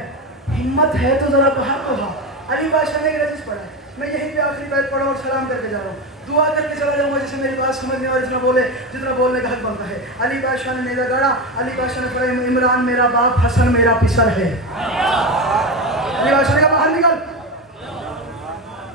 हिम्मत है तो जरा बाहर तो आ। अली बादशाह ने रजिस पढ़ा है, मैं यहीं पे आखिरी बैत पढ़ा और सलाम करके जा रहा हूँ, दुआ करके चला जाऊंगा जिससे मेरी बात समझने और जितना बोलने का हक बनता है। अली बादशाह ने नेज़ा गाड़ा, अली बादशाह ने पढ़ा, इमरान मेरा बाप, हसन मेरा पिसर है। अली बादशाह ने कहा बाहर निकल।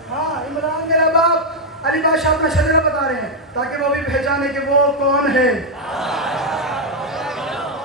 हाँ, इमरान मेरा बाप। अली बादशाह अपना शजरा बता रहे हैं ताकि वो भी पहचाने कि वो कौन है,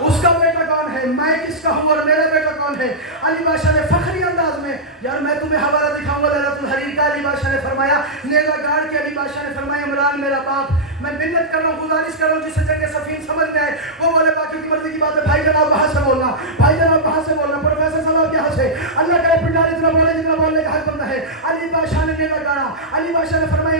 उसका बेटा कौन है, मैं किसका हूँ और मेरा बेटा कौन है। अली बादशाह ने फखरी अंदाज में, यार मैं तुम्हें हवाला दिखाऊंगा लैलतुल हरीर का। अली बादशाह ने फरमाया, नेज़ा गाड़ के अली बादशाह ने फरमाया, इमरान मेरा बाप, मैं मिन्नत कर रहा हूँ, गुजारिश कर रहा हूँ, जिससे जंग सफीन समझ में आए वो बोले बाकी की मर्जी की बात है। भाई जनाब वहाँ से बोलना, भाई जनाब वहाँ से बोलना, प्रोफेसर साहब यहाँ से, अल्लाह का पिंडाल इतना बोले जितना बोलने का हक बनता है। अली बादशाह ने नेज़ा गाड़ा, अली बादशाह ने फरमाया,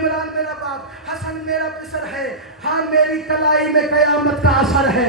इमरान मेरा बाप, हसन मेरा पिसर है, हाँ मेरी कलाई में कयामत का असर है।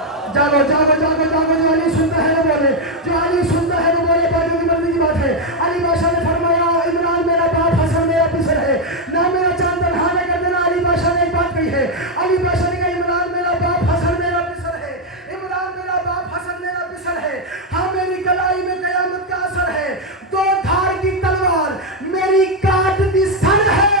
जागो जागो जागो जागो, जो अली सुनता है वो बोले, जो अली सुनता है वो बोले, बाकी की मर्जी की बात है। अली बादशाह ने फरमाया, इमरान मेरा बाप, हसन मेरा पिसर है, ना मेरा चांद तन्हा न कर देना। अली बादशाह ने एक बात कही है, अली बादशाह ने कहा, इमरान मेरा बाप, हसन मेरा पिसर है, इमरान मेरा बाप, हसन मेरा पिसर है, हाँ मेरी कलाई में कयामत का असर है, दो धार की तलवार मेरी काटती सर है,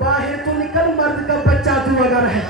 बाहर तो निकल मर्द का बच्चा तू अगर है।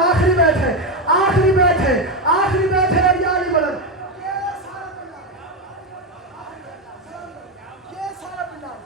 आखिरी बैत है, आखिरी बैत है, आखिरी बैत है। और अली मदद, ये सारा पिंडाल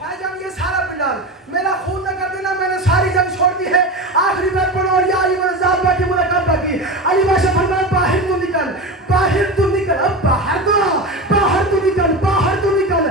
भाईजान, ये सारा पिंडाल मेरा खून न कर देना, मैंने सारी जंग छोड़ दी है। आखिरी बैत पढ़ो और अली मदद ज़ात बाकी मुलाकात बाकी। अली बादशाह फरमाया, बाहर तू निकल, बाहर तू निकल, अब बाहर तो आ, बाहर तू निकल, बाहर तू निकल,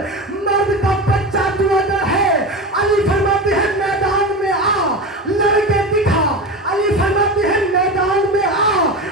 मर्द का बच्चा तू अगर है। अली फरमाते हैं, मैदान में आ, लड़के दिखा। अली फरमाते हैं, मैदान में आ,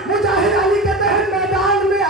मुजाहिद अली कहते हैं, मैदान में आ,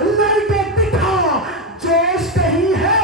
लड़के दिखा। जोश कहीं है,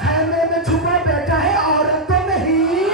खैमे में छुपा बैठा है, औरत तो नहीं।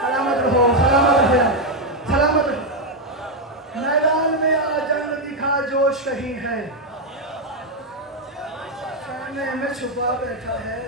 सलामत रहो, सलामत रहो, सलामत रहो। मैदान में आ, जंग दिखा, जोश कहीं है, खैमे में छुपा बैठा है।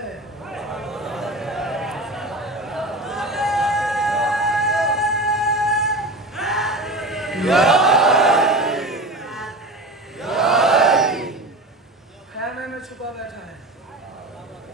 खैमे में छुपा बैठा है,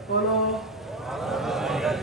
बोलो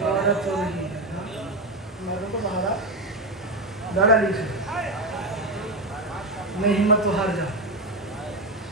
औरत तो नहीं है। मर्दों को बाहर आ, गाड़ा ली से, नहीं हिम्मत तो हार जा।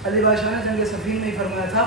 अली बादशाह ने जंग सफीन में ही फरमाया था,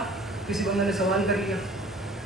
किसी बंदे ने सवाल कर लिया,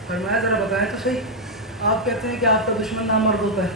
फरमाया जरा बताएं तो सही, आप कहते हैं कि आपका दुश्मन नामर्द होता है,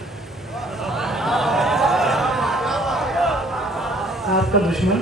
आपका दुश्मन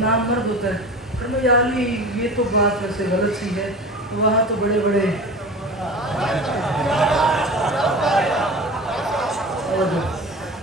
नामर्द होता है। फरमाया अली ये तो बात वैसे गलत सी है, वहाँ तो बड़े बड़े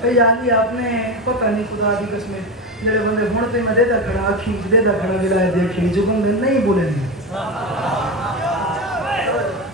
यानी आपने पता नहीं खुदा की कसम जेड़े बंदे हुण ते मैं देदा खड़ा खींच देदा खड़ा विलायत देखी जो बंदे नहीं बोले नहीं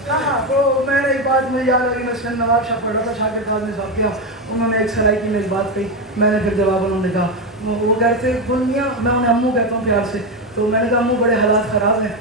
कहाँ तो मैंने एक बात मुझे याद आ गई। मैं सैयद नवाब शाह पढ़ रहा था, शागिर्द खान साहब किया, उन्होंने एक सराय की मेरी बात कही, मैंने फिर जवाब उन्होंने कहा वो कहते गुलमिया, मैं उन्हें अम्मू कहता हूँ प्यार से, तो मैंने कहा अम्मू बड़े हालात ख़राब हैं,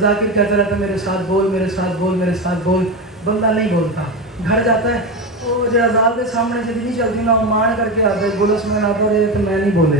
जाकिर कहता रहता मेरे साथ बोल मेरे साथ बोल मेरे साथ बोल, बंदा नहीं बोलता, घर जाता है तो जरा जाल के सामने जब नहीं चलती ना वो मान करके आते गुलस में ना तो तो मैं नहीं बोले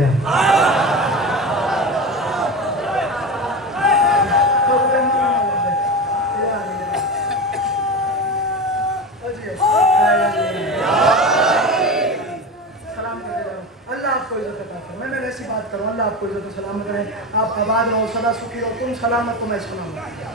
आपको इज्जत सलाम करें, आप आबाद रहो, सदा सुखी रहो, तुम सलामत तो मैं सलामत,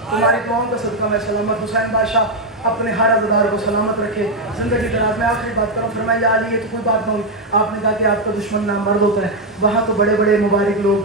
तुम्हारी दुआओं का सदका मैं सलामत। हुसैन बादशाह अपने हर अज़दार को सलामत रखे ज़िंदगी दराज। मैं आखिरी बात करूँ, फरमाया या अली, ये तो कोई बात नहीं, आपने कहा कि आपका दुश्मन नामर्द होता है, वहाँ तो बड़े बड़े मुबारक लोग,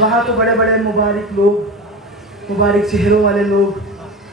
वहाँ तो बड़े बड़े मुबारक लोग, मुबारक चेहरों वाले लोग।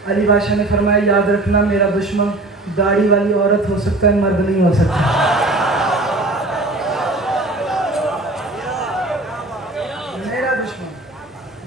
अली बादशाह ने फरमाया याद रखना मेरा दुश्मन दाढ़ी वाली औरत हो सकता है, मर्द नहीं हो सकता।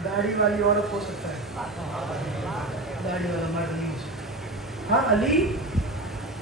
दाढ़ी वाली औरत हो सकता है, दाढ़ी वाला मर्द नहीं हो सकता। हाँ अली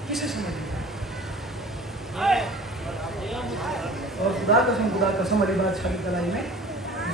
किसे समझ और खुदा कसम अली बादशाह की कलाई में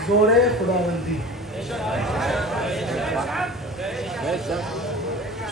जोरे खुदाबंदी,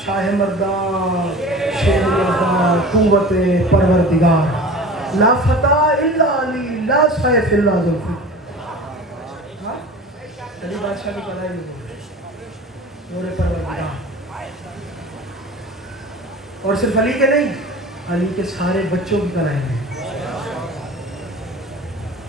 शाह मर्दान शेर मर्दान कुव्वत परवरदिगार ला फता इल्ला अली ला सैफ इल्ला जुल्फी। अली बादशाह की कलाई में जोरे परवरदिगार, और सिर्फ अली के नहीं, अली के सारे बच्चों की कलाई में।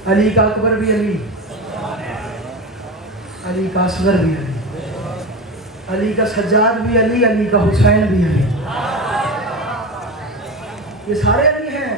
अली का अकबर भी अली, अली का असगर भी अली, अली का सज्जाद भी अली, अली का हुसैन भी अली, ये सारे अली हैं।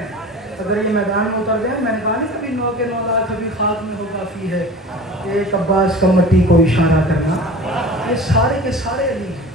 अगर ये मैदान में उतर जाए, मैंने कहा नहीं कभी 9 के 9 लाख अभी खाक में हो काफ़ी है, एक अब्बास का मट्टी को इशारा करना, ये सारे के सारे अली हैं।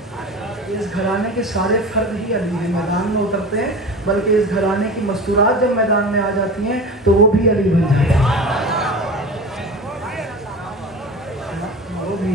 इस घराने के सारे फर्द ही अली हैं, मैदान में उतरते हैं, बल्कि इस घराने की मस्तूरात जब मैदान में आ जाती हैं तो वो भी अली बन जाते हैं, वो भी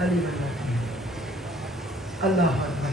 अली बन जाती हैं। अल्लाह अकबर।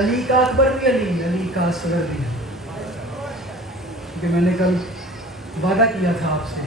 अली का अकबर भी अली, अली का असगर भी। कि मैंने कल वादा किया था आपसे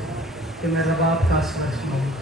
कि मैं रबाब का असगर सुनाऊंगा,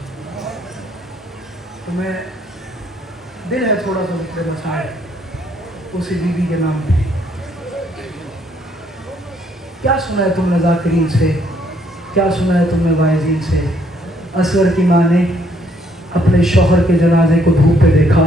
तो मैं दिल है थोड़ा सा जिक्र बसाए उसी बीबी के नाम पे। क्या सुना है तुमने ज़ाकिरीन से, क्या सुना है तुमने वाइज़ीन से। असगर की माँ ने अपने शौहर के जनाजे को धूप पे देखा,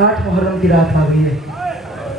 8 मुहर्रम की रात आ गई है,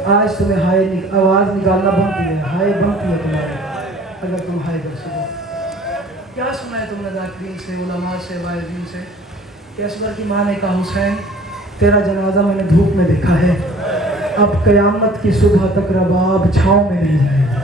आज तुम्हें हाय आवाज़ निकालना बनती है, हाय बनती है तुम्हारे, अगर तुम हाय कर सको। क्या सुना है तुमने ज़ाकिरीन से, उलमा से, वाइज़ीन से कि असगर की माँ ने कहा हुसैन तेरा जनाजा मैंने धूप में देखा है, अब क़यामत की सुबह तक रबाब छाँव में नहीं जाएगा।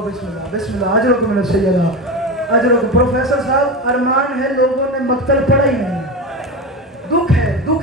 बिस्मिल्लाह बिस्मिल्लाह, अजरकुम मिनस सय्यदा, अजरकुम। प्रोफेसर साहब अरमान है, लोगों ने मक्तल पढ़ा ही नहीं, दुख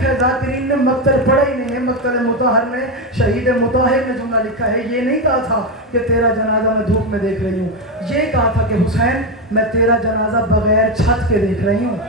है ज़ाकिरीन ने मक्तल पढ़ा ही नहीं है। मक्तल मुताहर में शहीद मुताहिर ने जुमला लिखा है, ये नहीं कहा था कि तेरा जनाजा मैं धूप में देख रही हूँ, ये कहा था कि हुसैन मैं तेरा जनाजा बगैर छत के देख रही हूँ।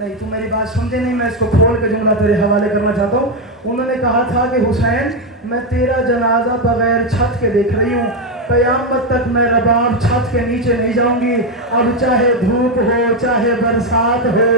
नहीं तुम मेरी बात सुनते नहीं, मैं इसको खोल के जुमला तेरे हवाले करना चाहता हूँ। उन्होंने कहा था कि हुसैन मैं तेरा जनाजा बगैर छत के देख रही हूँ, क़यामत तक मैं रबाब छत के नीचे नहीं जाऊंगी। अब चाहे धूप हो, चाहे बरसात हो,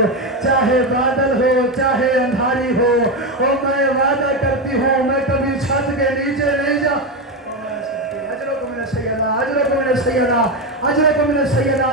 चाहे बादल हो, चाहे अंधारी हो, और मैं वादा करती हूँ मैं कभी छत के नीचे नहीं जा।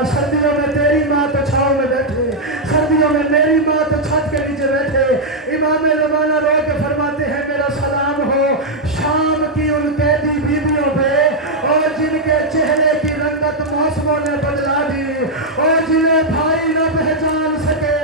सर्दियों में तेरी माँ तो छाँव में बैठे, सर्दियों में मेरी माँ तो छत के नीचे बैठे। इमाम ज़माना रो के फरमाते हैं मेरा सलाम हो शाम की उन कैदी बीवियों पे, और जिनके चेहरे की रंगत मौसमों ने बदला दी, और जिन्हें भाई न पहचान सके,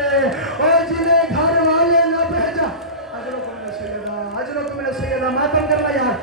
और जिन्हें घर वाले न पहचान। अजरकुम सैयदा, मातम कर लो यार,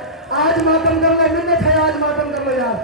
आज मातम कर लो, मिन्नत है आज मातम कर लो यार।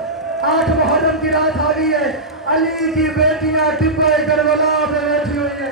8 मुहर्रम की रात आ गई है, अली की बेटियां टिब्बे करबला पे बैठी हुई है।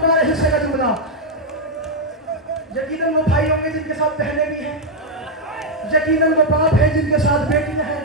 तुम्हारे हिस्से का जुमला। यकीनन वो भाई होंगे जिनके साथ बहनें भी हैं, यकीनन वो बाप है जिनके साथ बेटियां हैं,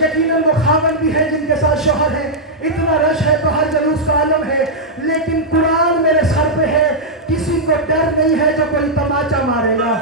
यकीनन वो खावन भी है जिनके साथ शोहर है। इतना रश है, बाहर जुलूस का आलम है, लेकिन कुरान मेरे सर पे है, किसी को डर नहीं है जो कोई तमाचा मारेगा।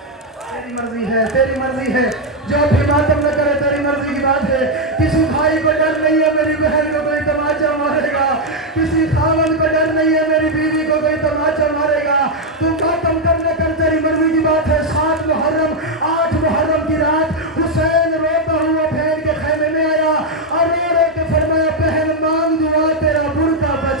तेरी मर्जी है, तेरी मर्जी है, जो भी मातम न करे तेरी मर्जी की बात है। किसी भाई को डर नहीं है मेरी बहन को कोई तमाचा मारेगा, किसी खावन को डर नहीं है मेरी बीवी को कोई तमाचा मारेगा। तू मातम करने कर, तेरी मर्जी की बात है। 7 मुहर्रम 8 मुहर्रम की रात हुसैन रोता हुआ बहन के खेमे में आया और रो के फरमाया, बहन मांग दुआ तेरा बुर्का बच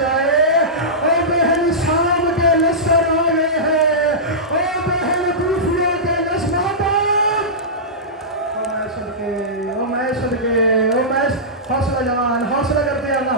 जाए। ओ बहन शाम के लश्कर आ गए हैं, ओ बहन कूफियों के लश्कर। हौसला जवान, हौसला करते आना,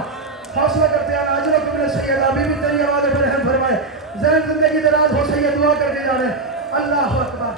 हौसला करते आना। अजर को मेरे सैयद अभी भी तेरी आवाज़ पर रहम फरमाए, ज़हन जिंदगी दराज हो। सैयद दुआ करके जा रहे हैं। अल्लाह अकबर।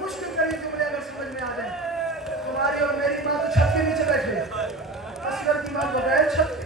मुश्किल कड़ी जुमले अगर समझ में आ जाए, तुम्हारी और मेरी माँ तो छत के नीचे बैठे, असगर की माँ बगैर छत के।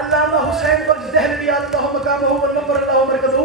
अल्लामा हुसैन बख्श दहलवी अल्लाह मकामहु व नव्वर अल्लाह मरकज़हु,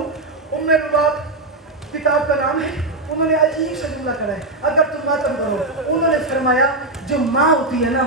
उम्मे रुबात किताब का नाम है। उन्होंने अजीब सा जुमला करा है, अगर तुम मातम करो। उन्होंने फरमाया जो माँ होती है ना,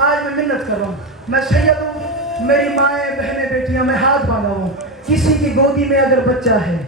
आज मैं मिन्नत कर रहा हूँ, मैं सैयद हूँ, मेरी माएँ बहनें बेटियाँ, मैं हाथ बांधा हूँ, किसी की गोदी में अगर बच्चा है,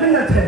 मिन्नत है,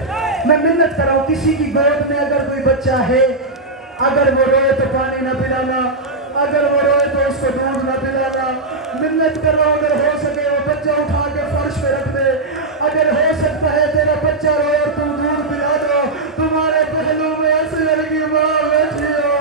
मैं मिन्नत कर रहा हूँ, किसी की गोद में अगर कोई बच्चा है, अगर वो रोए तो पानी न पिलाना, अगर वो रोए तो उसको दूध न पिलाना। मिन्नत कर रहा हूँ, अगर हो सके वो बच्चा उठा के फर्श पे रख दे, अगर हो सकता है तेरा बच्चा रोए और तुम दूध पिला दो। तुम्हारे पहलू में असगर की माँ बैठी हो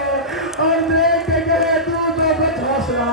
और देख के कहे तू तो बच। हौसला,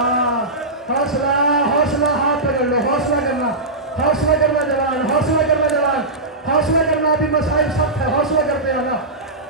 हौसला, हौसला, हाथ पकड़ लो, हौसला करना, हौसला करना जवान, हौसला करना जवान, हौसला करना। अभी मसाइल सख्त है, हौसला करते आना।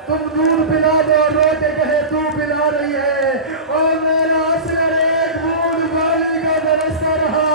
तुम दूध पिला दो, रो के कहे तू पिला रही है, और मेरा असगर एक बूंद पानी का बरसता रहा,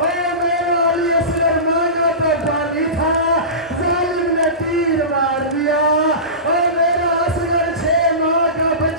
और मेरा अली असगर मांगा तो पानी था, जालिम ने तीर मार दिया, और मेरा असगर 6 माह का बच।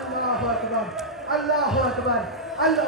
अल्लाह अकबर, अल्लाह अकबर।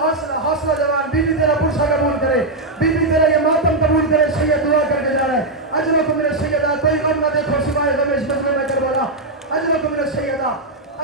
हौसला, हौसला जवान। बीबी तेरा पुरसा कबूल करे, बीबी तेरा ये मातम कबूल करे। सैयद दुआ करके जा रहा है, अजरों को मेरे सैयदा, कोई गम ना देखो सिवाय गमे इस मजमे में करबला। अजरों को मेरे सैयदा।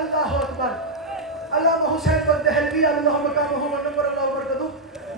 अल्लाह अकबर। अल्लामा हुसैन बख्श दहलवी अल्लाह मकामहु व नव्वर अल्लाह मरकज़हु,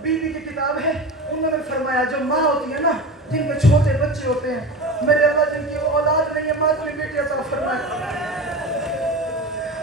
बीबी की किताब है। उन्होंने फरमाया जो माँ होती है ना, जिनके छोटे बच्चे होते हैं, मेरे अल्लाह जिनकी औलाद नहीं है, माँ की बेटी अता फरमाए।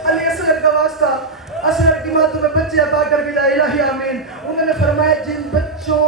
अली असगर का वास्ता, असगर की माँ तुम्हें बच्चे अता करके जाए, इलाही आमीन। उन्होंने फरमाया जिन बच्चों,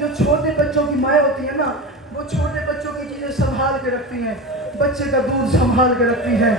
जो छोटे बच्चों की माँ होती है ना, वो छोटे बच्चों की चीजें संभाल के रखती हैं, बच्चे का दूध संभाल के रखती हैं,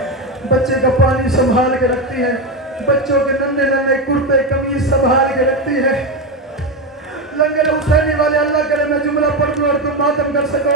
बच्चे का पानी संभाल के रखती है, बच्चों के नन्हे नन्हे कुर्ते कमीज संभाल के रखती है। लंगर हुसैनी वाले अल्लाह करे मैं जुमला पढ़ दूं और तुम मातम कर सको।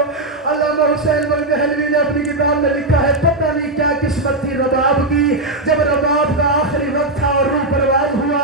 अल्लामा हुसैन बख्श दहलवी ने अपनी किताब में लिखा है, पता नहीं क्या किस्मत थी रबाब की, जब रबाब का आखिरी वक्त था और रूह परवाज हुआ,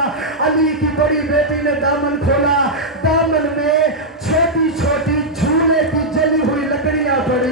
अली की बड़ी बेटी ने दामन खोला, दामन में छोटी छोटी झूले की जली हुई लकड़ियां पड़ी।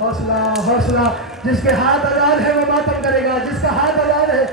हौसला, हौसला। जिसके हाथ आजाद है वो मातम करेगा, जिसका हाथ आजाद है।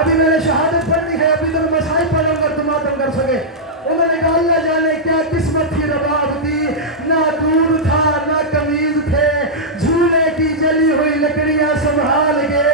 अभी मैंने शहादत पढ़नी है, अभी तो मसाइल पढ़ूंगा तुम मातम कर सके। उन्होंने कहा अल्लाह जाने क्या किस्मत थी रबाब की, ना दूध था ना कमीज थे, झूले की जली हुई लकड़ियां संभाल के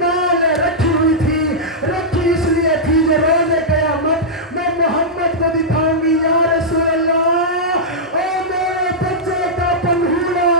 नाल रखी हुई थी, रखी इसलिए थी जो रोज़े क़यामत मैं मोहम्मद को दिखाऊंगी, या रसूल अल्लाह, ओ मेरे बच्चे का पंघूड़ा,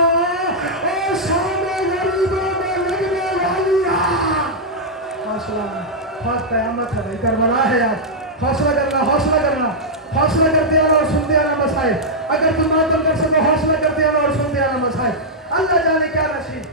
ओ शामे गरीबों में लगने वाली आग। हौसला, क़यामत है भाई, करबला है यार। हौसला करना, हौसला करना, हौसला करते आना और सुनते आना मसाइल। अगर तुम मातम कर सको, हौसला करते आना और सुनते आना मसाइल। अल्लाह जाने क्या नसीब।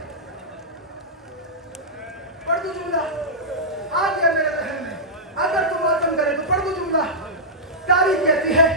पढ़ दो जुमला, आ गया मेरे जहन में, अगर तुम मातम करे तो पढ़ दो जुमला। तारीख कहती है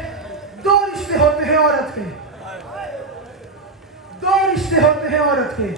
2 रिश्ते होते हैं औरत के, 2 रिश्ते होते हैं औरत के।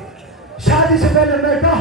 शादी से पहले बेटा,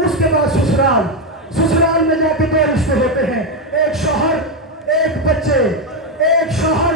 उसके बाद ससुराल, ससुराल में जाके 2 रिश्ते होते हैं, एक शौहर एक बच्चे, एक शौहर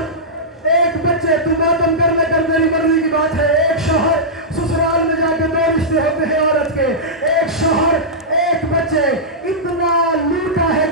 एक बच्चे। तुम मातम करने कर मेरी मर्जी की बात है। एक शौहर, ससुराल में जाके 2 रिश्ते होते हैं औरत के, एक शौहर एक बच्चे। इतना लूटा है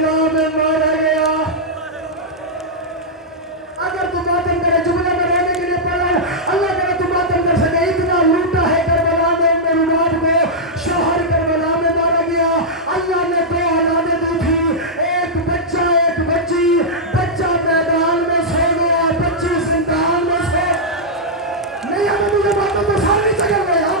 तो सारी जगह में यार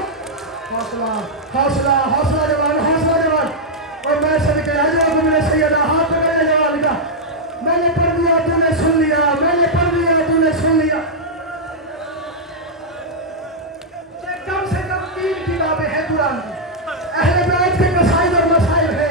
हौसला हौसला हौसला जवान हौसला जवान। और मैं सदके अजर को मेरे सैयदा हाथ पकड़े जवान का, मैंने पढ़ दिया तूने सुन लिया, मैंने पढ़ दिया तूने सुन लिया। कम से कम 3 किताबें हैं कुरान की, अहले बैत के कसाइद और मसाइल है,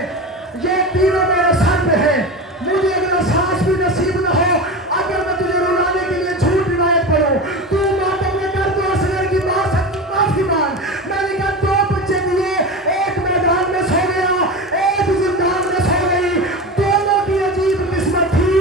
ये तीनों मेरे सर पे है। मुझे अगर सांस भी नसीब न हो, अगर मैं तुझे रुलाने के लिए झूठ रिवायत पढ़ूं, तू मातम में कर दो असगर की माफी मांग। मैंने कहा 2 बच्चे दिए, एक मैदान में सो गया, एक जिंदान में सो गई। दोनों की अजीब किस्मत थी।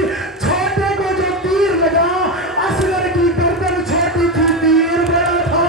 छोटे को जो तीर लगा, असगर की गर्दन छोटी थी, तीर बड़ा था।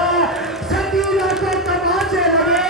सकीना को तमाचे लगे,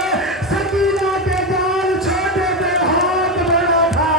सकीना के गाल छोटे थे, हाथ बड़ा था।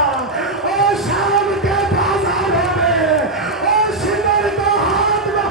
और शाम के बाजारों में और शिमर का हाथ में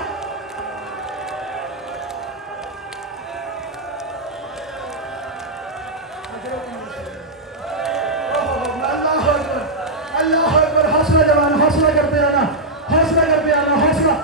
अल्लाह अकबर। हौसला जवान हौसला करते आना, हौसला करते आना, हौसला।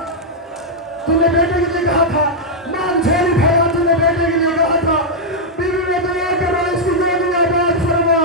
तूने बेटे के लिए कहा था, मान झोली फैला, तूने बेटे के लिए कहा था। बीवी ने दुआ करो इसकी गोदी आबाद फरमा,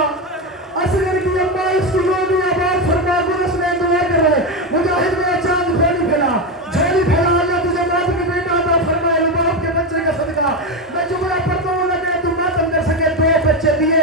असगर की अम्मा इसकी गोदी आबाद फरमा। गुरस ने दुआ करे, मुजाहिद में चांद झोली फैला, झोली फैला। अल्लाह तुझे बाप के बेटा अता फरमाए, बाप के बच्चे का सदका। मैं जुमला पढ़ता हूँ, लगे तुम मातम कर सके। 2 बच्चे दिए,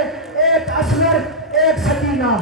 एक असगर एक सकीना।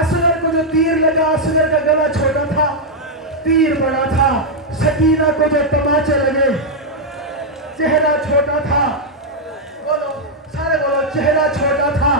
असगर को जो तीर लगा, असगर का गला छोटा था, तीर बड़ा था। सकीना को जो तमाचे लगे, चेहरा छोटा था। बोलो सारे बोलो, चेहरा छोटा था,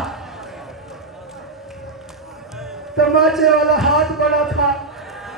तमाचे वाला हाथ बड़ा था।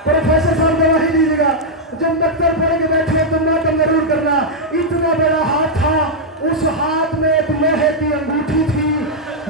प्रोफेसर साहब गवाही दीजिएगा, जब दफ्तर पढ़ के बैठे तो मातम जरूर करना। इतना बड़ा हाथ था, उस हाथ में एक लोहे की अंगूठी थी।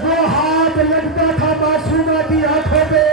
वो हाथ लगता था मासूमा की आंखों पे।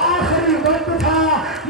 आखिरी वक्त था,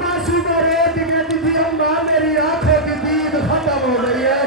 मासूमा रोती कहती थी, अम्मा मेरी आंखों की दीद खत्म हो गई है,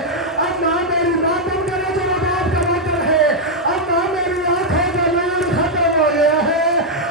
अम्मा मेरी मातम करे जो बाप का वक्त है, अम्मा मेरी आंखों का नूर खत्म हो गया है,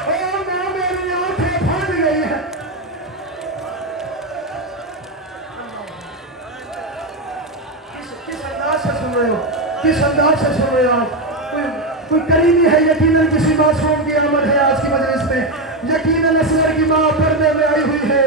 ओ अम्मा मेरी आंखें फट गई है। किस अंदाज से सुन रहे हो, किस अंदाज से सुन रहे हो आप? कोई करीबी है, यकीनन किसी मासूम की आमद है आज की मजलिस में। यकीनन असगर की माँ पर्दे में आई हुई है,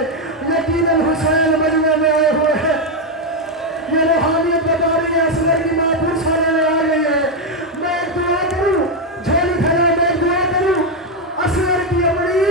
यकीनन हुसैन मजमे में आए हुए हैं। ये रूहानियत बता रही है, असगर की माँ भूसाने में आ गई है। मैं एक दुआ करूं, झोली फैला, मैं एक दुआ करूं, असगर की अमड़ी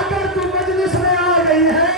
अगर तू मजलिस में आ गई है,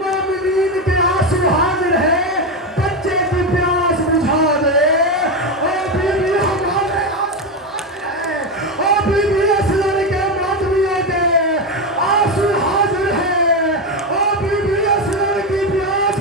मोमिनीन के आंसू हाजिर है, बच्चे की प्यास बुझा दे। और बीवी हमारे आंसू हाजिर है, और बीवी असगर के मातमियों के आंसू हाजिर है, और बीवी असगर की प्यास।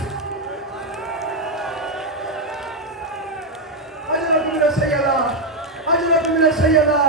अजरत मिले सैयदा,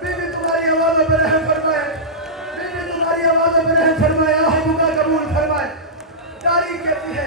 बीवी तुम्हारी आवाज़ों पे रहम फरमाए, बीवी तुम्हारी आवाज़ों पे रहम फरमाए, आहू का कबूल फरमाए। तारीख कहती है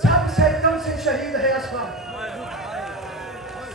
सबसे कम से शहीद है असगर,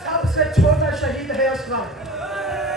सबसे छोटा शहीद है असगर।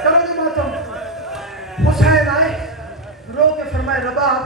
करोगे मातम। हुसैन आए, रो के फरमाए, रबाब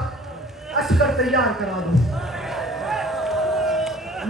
असगर तैयार करा दो।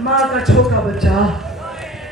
माँ का छोटा बच्चा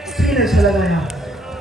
सीने से लगाया,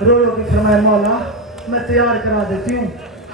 रो रो के फरमाया, मौला मैं तैयार करा देती हूँ।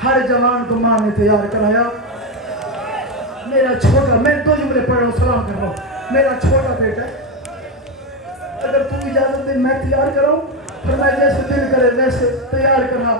हर जवान को माँ ने तैयार कराया। मेरा छोटा, मैं 2 जुमले पढ़ रहा हूँ, सलाम कर रहा हूँ, मेरा छोटा बेटा, अगर तू इजाजत दे मैं तैयार कराऊँ। फरमाया जैसे दिल करे वैसे तैयार करना।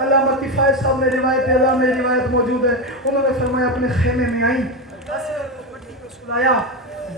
अल्लामा किफायत साहब ने रिवायत मौजूद है, उन्होंने फरमाया अपने खेमे में आई, असगर को पट्टी पे सुलाया,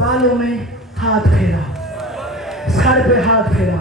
बालों में हाथ फेरा, सर पे हाथ फेरा,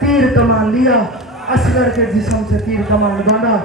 तीर कमान लिया, असगर के जिस्म से तीर कमान बांधा।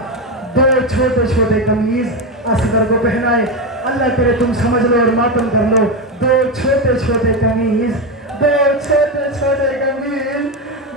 2 छोटे छोटे कमीज असगर को पहनाए। अल्लाह करे तुम समझ लो और मातम कर लो। 2 छोटे छोटे कमीज, 2 छोटे छोटे कमीज,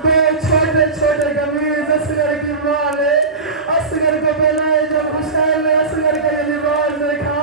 2 छोटे छोटे कमीज असगर की माँ ने असगर को पहनाए। जब हुसैन ने असगर का ये लिबास देखा,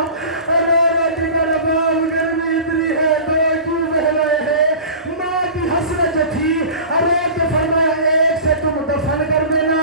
गर्मी इतनी है, 2 क्यों पहनाए हैं? माँ की हसरत जो थी, अरे के फरमाया, एक से तुम दफन कर देना,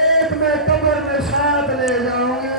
एक मैं कब्र में साथ ले जाऊंगी।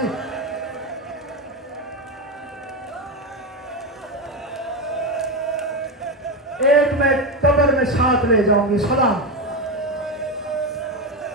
एक मैं कब्र में साथ साथ ले जाऊंगी। सलाम।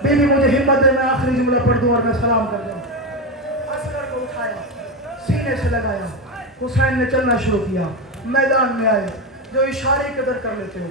बीवी मुझे हिम्मत दे, मैं आखिरी जुमला पढ़ दूं और मैं सलाम कर दूं। असगर को उठाया, सीने से लगाया, हुसैन ने चलना शुरू किया। मैदान में आए, जो इशारे कदर कर लेते हो,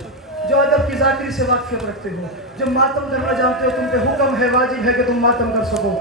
जो अदब की जाकिरी से वाकिफ रखते हो, जो मातम करना जानते हो, तुम पे हुक्म है, वाजिब है कि तुम मातम कर सको।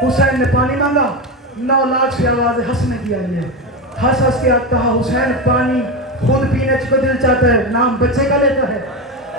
हुसैन ने पानी मांगा, 9 लाख से आवाज़ हंसने की आई है। हंस हंस के कहा, हुसैन पानी खुद पीने को दिल चाहता है, नाम बच्चे का लेता है।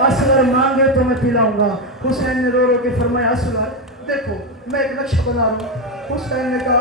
असगर मांगे तो मैं पिलाऊंगा। हुसैन ने रो रो के फरमाया, असगर देखो मैं एक नक्शा बना रहा हूँ। हुसैन ने कहा,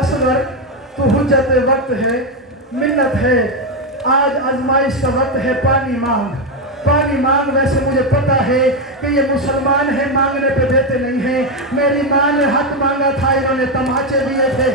असगर तो हुज्जत वक्त है, मिन्नत है, आज आजमाइश का वक्त है, पानी मांग, पानी मांग। वैसे मुझे पता है कि ये मुसलमान है, मांगने पे देते नहीं है। मेरी माँ ने हक मांगा था, इन्होंने तमाचे दिए थे।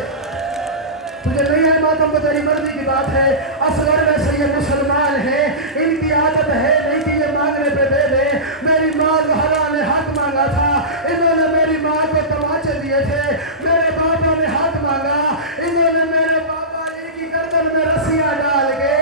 तुझे नहीं है मातम को, तेरी मर्जी की बात है। असगर वैसे ये मुसलमान है, इनकी आदत है नहीं कि ये मांगने पे दे दे। मेरी माँ ज़हरा ने हक मांगा था, इन्होंने मेरी माँ को तमाचे दिए थे। मेरे बाबा ने हक मांगा, इन्होंने मेरे बाबा की गर्दन में रस्सियाँ डाल के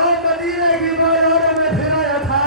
और मदीने की बाजारों में फिराया था।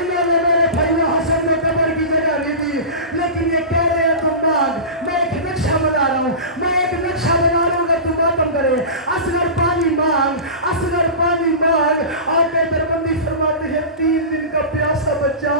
इन्होंने मेरे भैया हसन में कब्र की जगह ली थी। लेकिन ये कह रहे हैं तुम मांग, मैं एक नक्शा बना रहा हूँ, मैं एक नक्शा बना रहा हूँ, तुम मातम करे। असगर पानी मांग, असगर पानी मांग। आके दरबंदी फरमाते हैं, 3 दिन का प्यासा बच्चा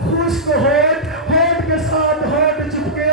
खुश्क होठ के साथ होठ चिपके।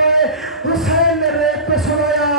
हुसैन ने रेत पे सुनाया,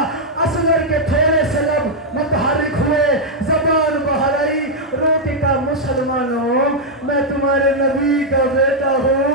असगर के थोड़े से लब मुतहर्रिक हुए, ज़बान बाहर आई, रोटी का मुसलमानों मैं तुम्हारे नबी का बेटा हूँ,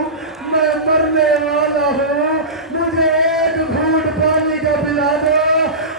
मैं मरने वाला हूँ, मुझे एक घूंट पानी का पिला दो।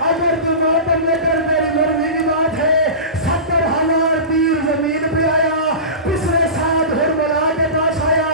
अगर तुम मातम लेकर मेरी मर्जी की बात है, 70,000 तीर जमीन पे आया, पिछले साथ हुरमला के पास आया।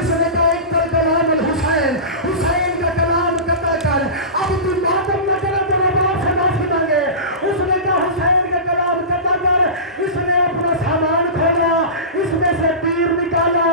इसने कहा, इक्कल कलाम अल हुसैन, हुसैन का कलाम कता कर, अब तुम मातम न करो तो बाप से माफी मांगे। उसने कहा, हुसैन का कलाम कता कर। इसने अपना सामान खोला, इसमें से तीर निकाला।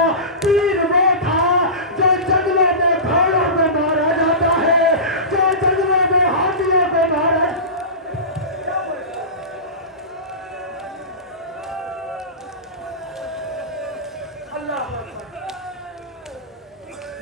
तीर वो था जो जंगलों में घोड़ों को मारा जाता है, जो जंगलों में हाथियों को मारा।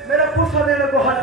मेरा पूछा देने को हक,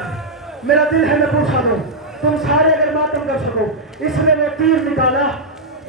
मेरा दिल है मैं पूछा दूं, तुम सारे अगर मातम कर सको। इसने वो तीर निकाला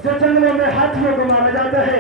जो जंगलों में हाथियों को मारा जाता है,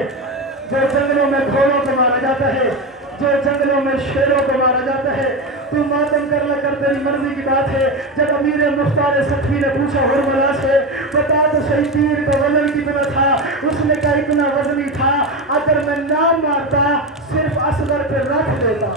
जो जंगलों में घोड़ों को मारा जाता है, जो जंगलों में शेरों को मारा जाता है। तू मातम करना कर, तेरी मर्जी की बात है। जब अमीर मुख्तार सखी ने पूछा हुरमला से, बता तो सही तीर का वजन कितना था? उसने कहा, इतना वजन ही था, अगर मैं ना मारता सिर्फ असगर पे रख देता।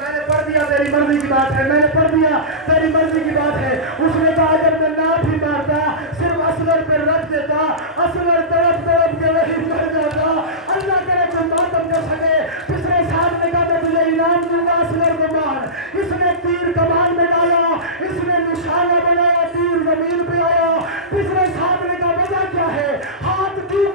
मैंने पढ़ दिया, तेरी मर्जी की बात है, मैंने पढ़ दिया, तेरी मर्जी की बात है। उसने कहा, अगर मैं ना भी मारता सिर्फ असगर पे रख देता, असगर तड़प तड़प के वही मर जाता। अल्लाह करे तुम मातम कर सके। पिछले साल ने कहा, मैं तुझे इनाम दूंगा, असगर को मार। इसने तीर कमान में डाला, इसने निशाना बनाया, तीर जमीन पे आया। पिछले साल ने कहा, वजह क्या है, हाथ क्यों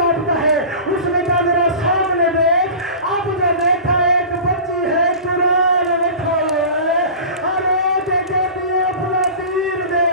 काटता है? उसने कहा, मेरा सामने देख, अब जो देखा एक बच्ची है, कुरान लिखा हुआ है, अरे कहती है अपना तीर दे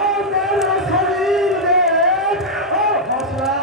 और मेरा शरीर दे। हौसला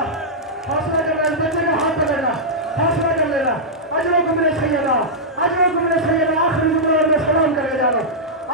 हौसला कर लेना, बच्चे का हाथ पकड़ना, हौसला कर लेना। अजरों को मेरे सैयदा, अजरों को मेरे सैयदा। आखिरी जुमला में सलाम करके जानो,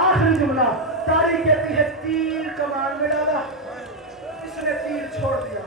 आखिरी जुमला। तारीख कहती है, तीर कमान में डाला, इसने तीर छोड़ दिया।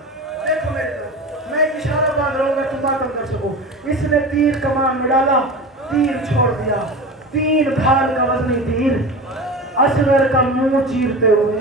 देखो मेरे तरफ, मैं एक इशारा बांध रहा हूँ, मैं तुम मातम कर सको। इसने तीर कमान में डाला, तीर छोड़ दिया। 3 भाल का वजनी तीर असगर का मुंह चीरते हुए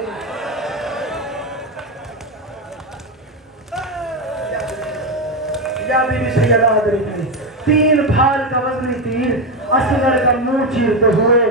या बीबी सैयदा आदरी ने 3 भाल का वजनी तीर असगर का मुंह चीरते हुए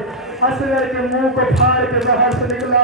असगर के मुंह को फाड़ के बाहर से निकला।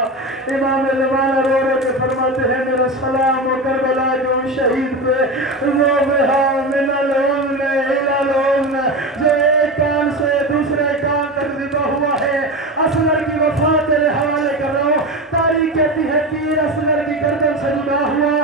इमाम ज़माना रो रो के फरमाते हैं, मेरा सलाम हो करबला के उन शहीद पे, वो बेहा मिनल उम्न इलल उम्न, जो एक कान से दूसरे कान तक ज़िबा हुआ है। असगर की वफात तेरे हवाले कर रहा हूँ। तारीख कहती है, तीर असगर की गर्दन से जुड़ा हुआ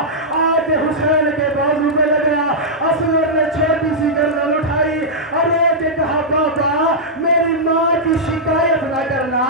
आके हुसैन के बाजू पे लग गया। असगर ने छोटी सी गर्दन उठाई और ये कहा, बाबा मेरी माँ की शिकायत न करना,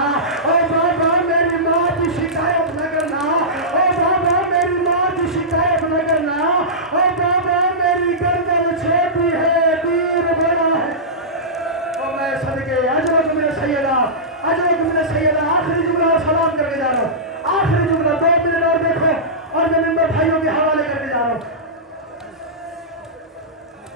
ओ बाबा मेरी माँ की शिकायत न करना, ओ बाबा मेरी माँ की शिकायत न करना, ओ बाबा मेरी गर्दन छोटी है,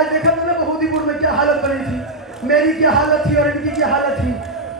آج دیکھا تھا نا بہودی پور میں کیا حالت بنی تھی، میری کیا حالت تھی اور ان کی کیا حالت تھی.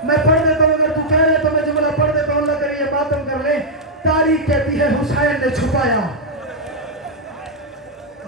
میں پڑھ دیتا ہوں، اگر تو کہہ رہے تو میں جملہ پڑھ دیتا ہوں، اللہ کرے یہ بات ہم کر لیں. تاریخ کہتی ہے حسین نے چھپایا،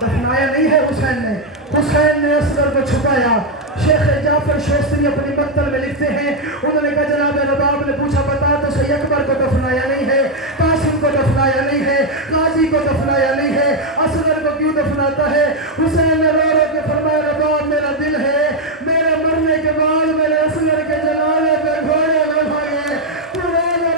دفنایا نہیں ہے حسین نے، حسین نے اصغر کو چھپایا. شیخ جعفر شوستری اپنی مقتل میں لکھتے ہیں، انہوں نے کہا جناب رباب نے پوچھا بتا تو صحیح، اکبر کو دفنایا نہیں ہے، قاسم کو دفنایا نہیں ہے، غازی کو دفنایا نہیں ہے، اصغر کو کیوں دفناتا ہے؟ حسین نے رو رو کے فرمایا رباب میرا دل ہے، میرے مرنے کے بعد میرے اصغر کے جنازے پہ گھوڑے میں بھاگے، تو رو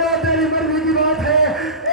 رو تیری مرضی کی بات ہے.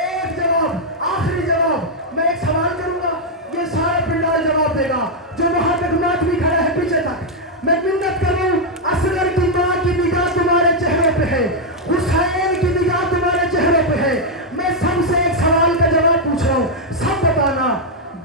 ایک جواب، آخری جواب میں ایک سوال کروں گا، یہ سارا پنڈال جواب دے گا. جو وہاں تک ماتمی کھڑا ہے پیچھے تک، میں منت کروں، اصغر کی ماں کی نگاہ تمہارے چہرے پہ ہے، حسین کی نگاہ تمہارے چہرے پہ ہے. میں سب سے ایک سوال کا جواب پوچھ رہا ہوں، سب بتانا،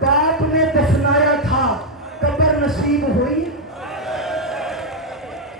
باپ نے دفنایا تھا، قبر نصیب ہوئی؟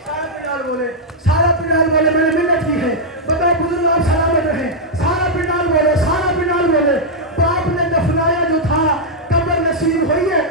سارا پنڈال بولے، سارا پنڈال بولے، میں نے منت کی ہے، بتاؤ بزرگ آپ سلامت رہیں. سارا پنڈال بولے، سارا پنڈال بولے، باپ نے دفنایا جو تھا قبر نصیب ہوئی ہے؟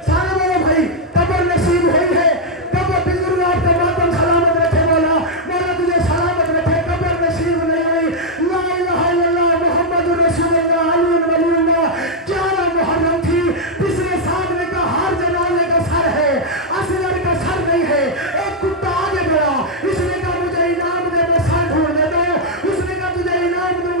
سارا بولو بھائی، قبر نصیب ہوئی ہے. قبر بزرگ آپ کا ماتم سلامت رکھے، مولا مولا تجھے سلامت رکھے. قبر نصیب نہیں ہوئی. لا الہ الا اللہ محمد رسول اللہ علی ولی اللہ. 11 محرم تھی، پچھلے سال نے کہا ہر جنازے کا سر ہے، اصغر کا سر نہیں ہے. ایک کتا آگے بڑھا، اس نے کہا مجھے انعام دے، میں سر ڈھونڈ دیتا ہوں. اس نے کہا تجھے انعام دوں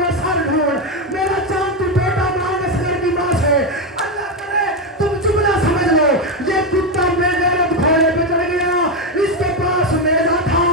گا، سر ڈھونڈ. میرا چاند تو بیٹا مانگ اصغر کی ماں سے. اللہ کرے تم جملہ سمجھ لو، یہ کتا بے غیرت گھوڑے پہ چڑھ گیا، اس کے پاس نیزہ تھا،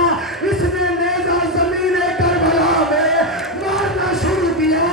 اس نے نیزہ زمین کربلا میں مارنا شروع کیا.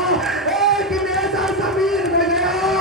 ایک نیزہ زمین میں گیا،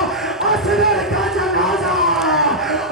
اصغر کا جنازہ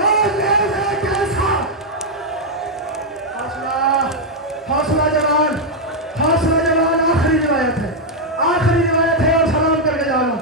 اور نیزے کے ساتھ. حوصلہ حوصلہ جوان، حوصلہ جوان. آخری روایت ہے، آخری روایت ہے اور سلام کر کے جانو.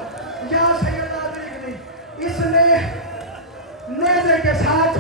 یا سیدنا علی، اس نے نیزے کے ساتھ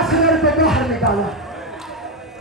اصغر کو باہر نکالا.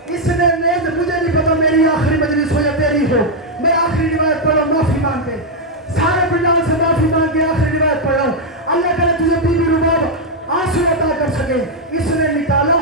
اس نے نیزے، مجھے نہیں پتا میری آخری مجلس ہو یا تیری ہو، میں آخری روایت پڑھا، معافی مانگ کے سارے پنڈال سے معافی مانگ کے آخری روایت پڑھا ہوں. اللہ کرے تجھے بی بی رباب آنسو عطا کر سکے. اس نے نکالا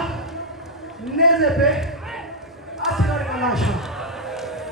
نیزے پہ اصغر کا لاشا.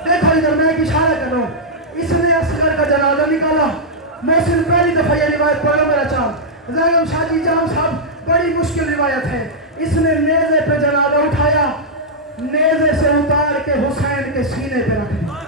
دیکھو ادھر میں ایک اشارہ کر رہا ہوں، اس نے اصغر کا جنازہ نکالا. میں صرف پہلی دفعہ یہ روایت پڑھا میرا چاند زاغم شاہ جی جام صاحب، بڑی مشکل روایت ہے. اس نے نیزے پہ جنازہ اٹھایا، نیزے سے اتار کے حسین کے سینے پہ رکھ دیا.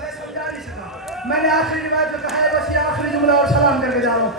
میں سمجھا نہیں سکا، میں نے آخری روایت میں کہا ہے، بس یہ آخری جملہ اور سلام کر کے جا رہا ہوں.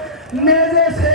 نیزے سے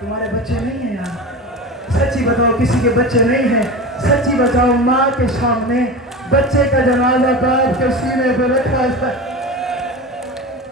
تمہارے بچے نہیں ہیں یار، سچی بتاؤ کسی کے بچے نہیں ہیں، سچی بتاؤ ماں کے سامنے بچے کا جنازہ باپ کے سینے پہ رکھا ہے،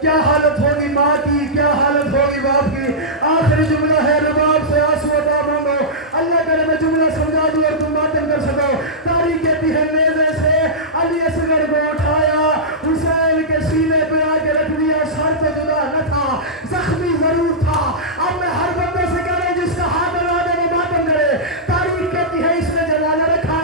کیا حالت ہوگی ماں کی، کیا حالت ہوگی باپ کی. آخری جملہ ہے، رباب سے آنسو عطا مانگو. اللہ کرے میں جملہ سمجھا دوں اور تم ماتم کر سکو. تاریخ کہتی ہے نیزے سے علی اصغر کو اٹھایا، حسین کے سینے پہ آ کے رکھ دیا. سر تو جدا نہ تھا، زخمی ضرور تھا. اب میں ہر بندے سے کہہ رہا ہوں جس کا ہاتھ لگا دے وہ ماتم کرے. تاریخ کہتی ہے اس نے جنازہ رکھا،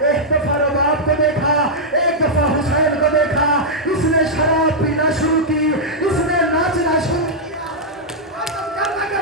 ایک دفعہ رباب کو دیکھا، ایک دفعہ حسین کو دیکھا. اس نے شراب پینا شروع کی، اس نے ناچنا شروع کیا.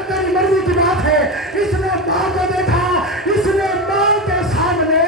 تیری مرضی کی بات ہے. اس نے ماں کو دیکھا، اس نے ماں کے سامنے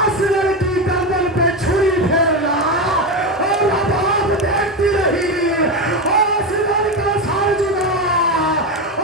اصغر کی گردن پہ چھری پھیرنا اور رباب دیکھتی رہی اور اصغر کا سر جدا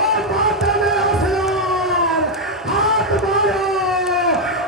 اور ماتم اصغر ہاتھ مارو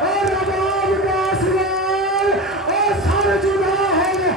اور رباب کا اصغر اور سر جدا ہے.